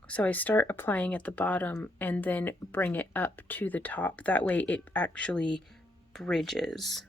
So I start applying at the bottom and then bring it up to the top. That way it actually bridges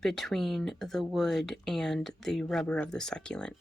between the wood and the rubber of the succulent.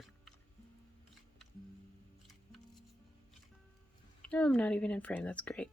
No, I'm not even in frame. That's great.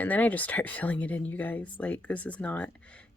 And then I just start filling it in, you guys. Like, this is not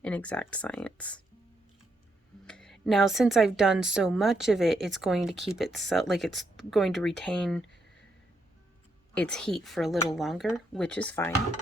an exact science. Now, since I've done so much of it, it's going to keep itself, like it's going to retain its heat for a little longer, which is fine.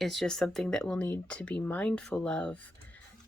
It's just something that we'll need to be mindful of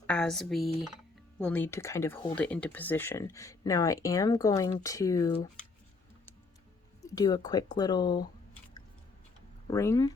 as we will need to kind of hold it into position. Now I am going to do a quick little ring.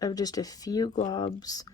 Of just a few globs.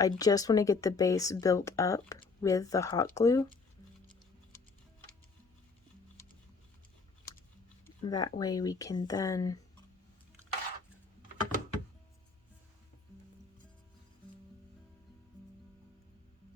I just want to get the base built up with the hot glue. That way we can then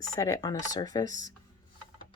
set it on a surface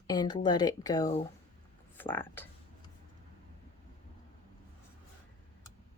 and let it go flat.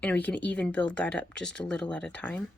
And we can even build that up just a little at a time.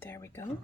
There we go.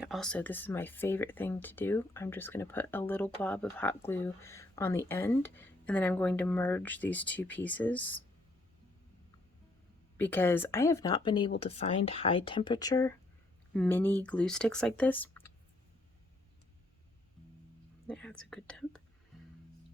Now also, this is my favorite thing to do. I'm just going to put a little glob of hot glue on the end, and then I'm going to merge these two pieces, because I have not been able to find high temperature mini glue sticks like this. Yeah, it's a good temp.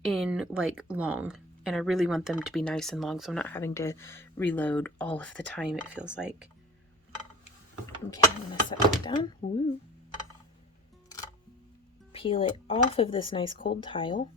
In like long, and I really want them to be nice and long, so I'm not having to reload all of the time, it feels like. Okay, I'm gonna set that down. Woo. Peel it off of this nice cold tile.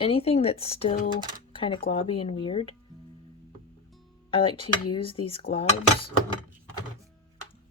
Anything that's still kind of globby and weird, I like to use these globs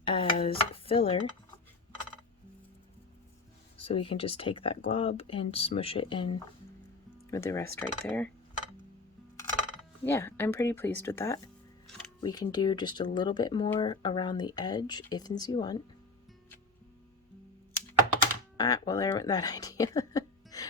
as filler. So we can just take that glob and smush it in with the rest right there. Yeah, I'm pretty pleased with that. We can do just a little bit more around the edge if and you want. Ah, well, there went that idea.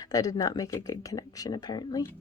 That did not make a good connection, apparently.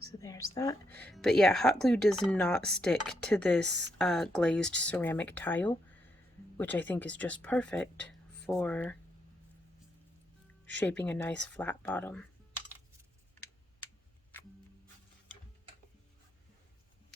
So there's that. But yeah, hot glue does not stick to this glazed ceramic tile, which I think is just perfect for shaping a nice flat bottom.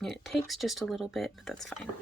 And it takes just a little bit, but that's fine.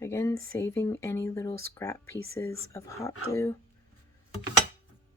Again, saving any little scrap pieces of hot glue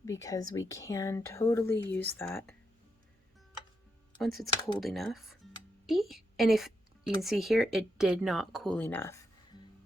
because we can totally use that once it's cooled enough. And if you can see here, it did not cool enough.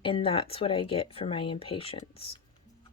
And that's what I get for my impatience.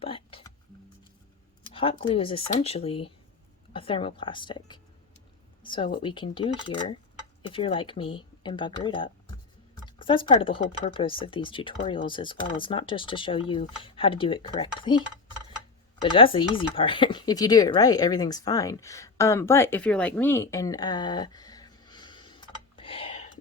But hot glue is essentially a thermoplastic. So what we can do here, if you're like me and bugger it up, because that's part of the whole purpose of these tutorials as well, is not just to show you how to do it correctly, but that's the easy part. If you do it right, everything's fine. But if you're like me and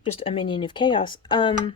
just a minion of chaos, well,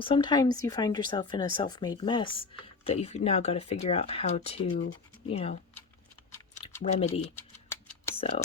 sometimes you find yourself in a self-made mess that you've now got to figure out how to, you know, remedy. So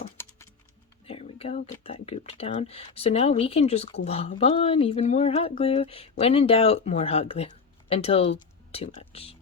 there we go, get that gooped down. So now we can just glob on even more hot glue. When in doubt, more hot glue until too much.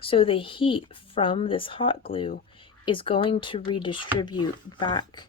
So the heat from this hot glue is going to redistribute back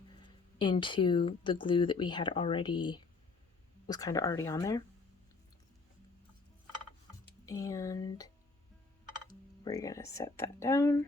into the glue that we had already, was kind of already on there. And we're gonna set that down.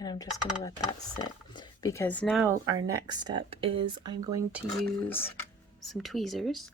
And I'm just going to let that sit, because now our next step is I'm going to use some tweezers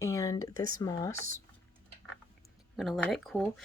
and this moss. I'm going to let it cool,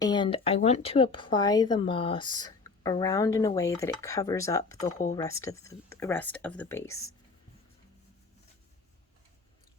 and I want to apply the moss around in a way that it covers up the whole rest of the base.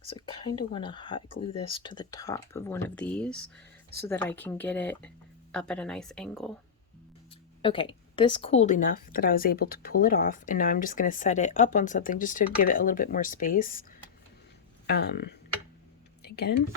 So I kind of want to hot glue this to the top of one of these so that I can get it up at a nice angle. Okay, this cooled enough that I was able to pull it off, and now I'm just going to set it up on something just to give it a little bit more space. Again,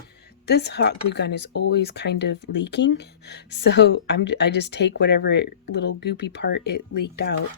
this hot glue gun is always kind of leaking, so I just take whatever little goopy part it leaked out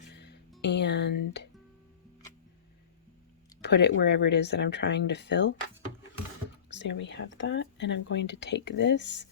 and put it wherever it is that I'm trying to fill. So there we have that, and I'm going to take this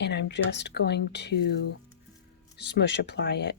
and I'm just going to smush apply it.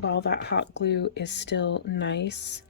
While that hot glue is still nice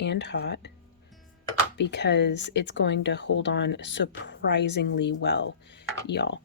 and hot, because it's going to hold on surprisingly well, y'all.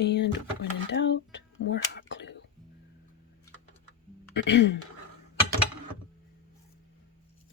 And when in doubt, more hot glue.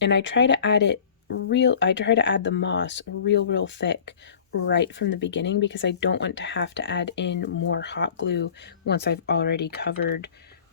And I try to add the moss real thick right from the beginning, because I don't want to have to add in more hot glue once I've already covered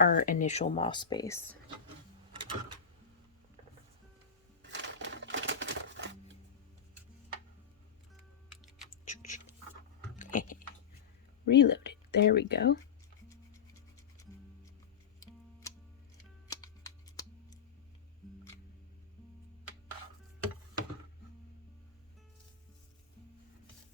our initial moss base. Reload it. There we go.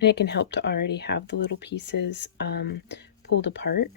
And it can help to already have the little pieces pulled apart.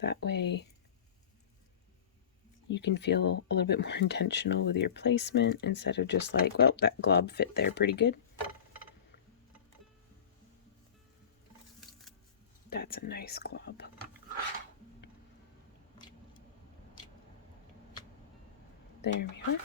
That way you can feel a little bit more intentional with your placement instead of just like, well, that glob fit there pretty good. That's a nice glob. There we are.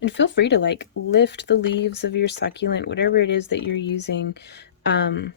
And feel free to like lift the leaves of your succulent, whatever it is that you're using, kind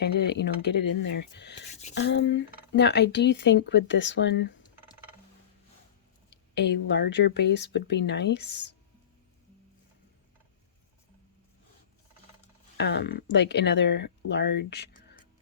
of, you know, get it in there. Now I do think with this one, a larger base would be nice. Like another large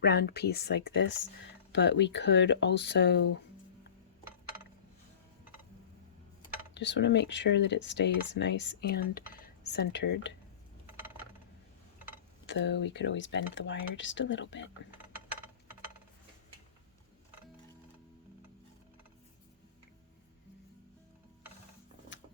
round piece like this, but we could also just want to make sure that it stays nice and centered, though we could always bend the wire just a little bit.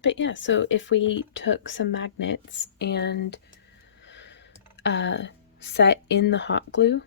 But yeah, so if we took some magnets and set in the hot glue,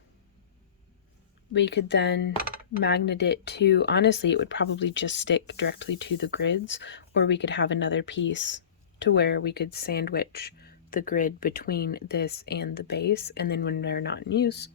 we could then magnet it to, honestly, it would probably just stick directly to the grids, or we could have another piece to where we could sandwich the grid between this and the base, and then when they're not in use,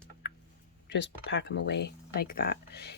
just pack them away like that.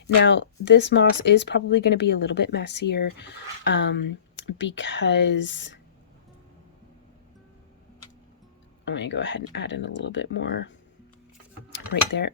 Now, this moss is probably going to be a little bit messier because I'm going to go ahead and add in a little bit more right there.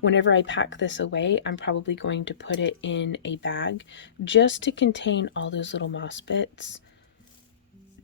Whenever I pack this away, I'm probably going to put it in a bag just to contain all those little moss bits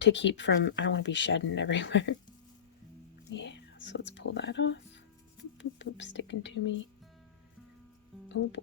to keep from, I don't want to be shedding everywhere. Yeah, so let's pull that off. Boop, boop, boop, sticking to me. Oh boy.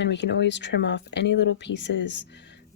And we can always trim off any little pieces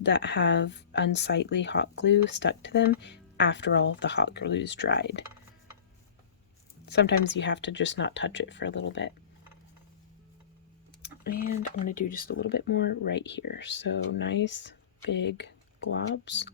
that have unsightly hot glue stuck to them after all of the hot glue is dried. Sometimes you have to just not touch it for a little bit. And I want to do just a little bit more right here. So nice big globs.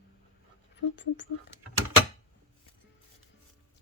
Boop, boop, boop.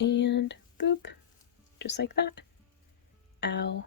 And boop, just like that. Ow.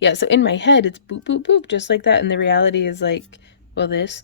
Yeah, so in my head it's boop, boop, boop, just like that. And the reality is like, well, this.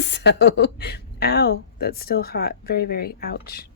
So, ow, that's still hot. Very, very ouch.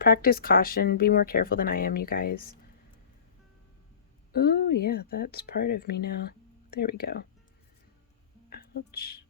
Practice caution. Be more careful than I am, you guys. Oh, yeah, that's part of me now. There we go. Ouch.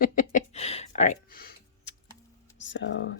All right. So,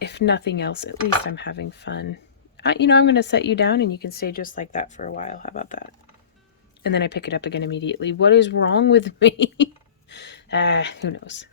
if nothing else, at least I'm having fun. You know, I'm going to set you down and you can stay just like that for a while. How about that? And then I pick it up again immediately. What is wrong with me? Who knows?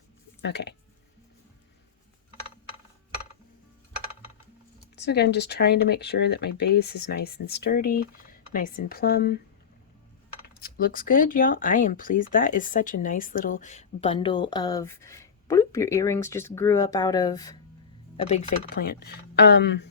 Okay. So again, just trying to make sure that my base is nice and sturdy, nice and plumb. Looks good, y'all. I am pleased. That is such a nice little bundle of, bloop, your earrings just grew up out of a big fake plant. And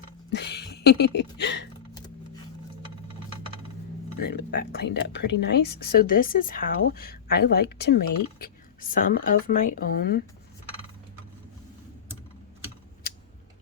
then with that cleaned up pretty nice. So this is how I like to make some of my own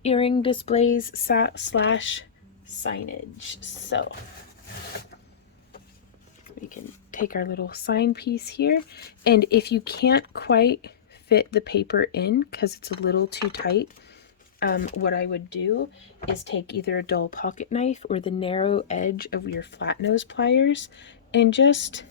earring displays slash signage. So we can take our little sign piece here, and if you can't quite fit the paper in because it's a little too tight, what I would do is take either a dull pocket knife or the narrow edge of your flat nose pliers and just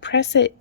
press it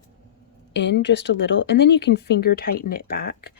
in just a little, and then you can finger tighten it back,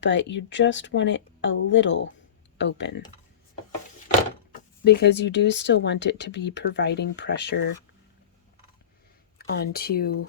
but you just want it a little open because you do still want it to be providing pressure onto.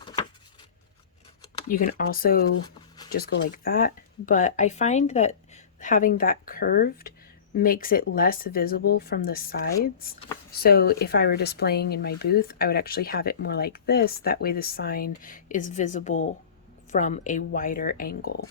You can also just go like that, but I find that having that curved makes it less visible from the sides. So if I were displaying in my booth, I would actually have it more like this. That way the sign is visible from a wider angle.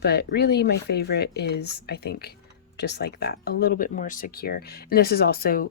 But really my favorite is, I think, just like that, a little bit more secure. And this is also,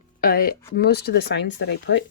most of the signs that I put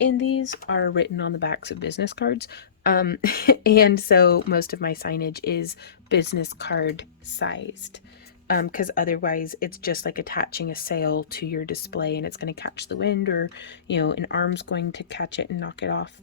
in these are written on the backs of business cards. And so most of my signage is business card sized, because otherwise it's just like attaching a sail to your display and it's going to catch the wind, or, you know, an arm's going to catch it and knock it off.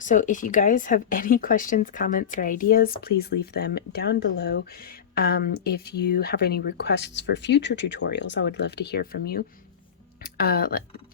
So if you guys have any questions, comments, or ideas, please leave them down below. If you have any requests for future tutorials, I would love to hear from you.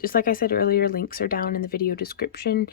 Just like I said earlier, links are down in the video description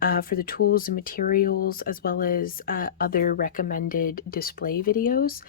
for the tools and materials, as well as other recommended display videos.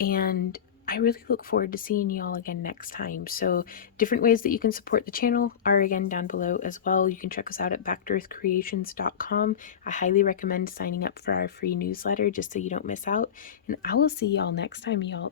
And I really look forward to seeing you all again next time. So different ways that you can support the channel are again down below as well. You can check us out at backtoearthcreations.com. I highly recommend signing up for our free newsletter just so you don't miss out. And I will see y'all next time, y'all.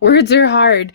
Words are hard.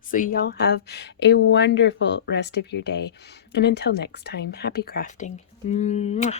So y'all have a wonderful rest of your day. And until next time, happy crafting. Mwah.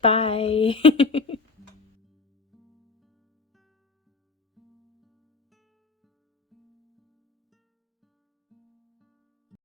Bye.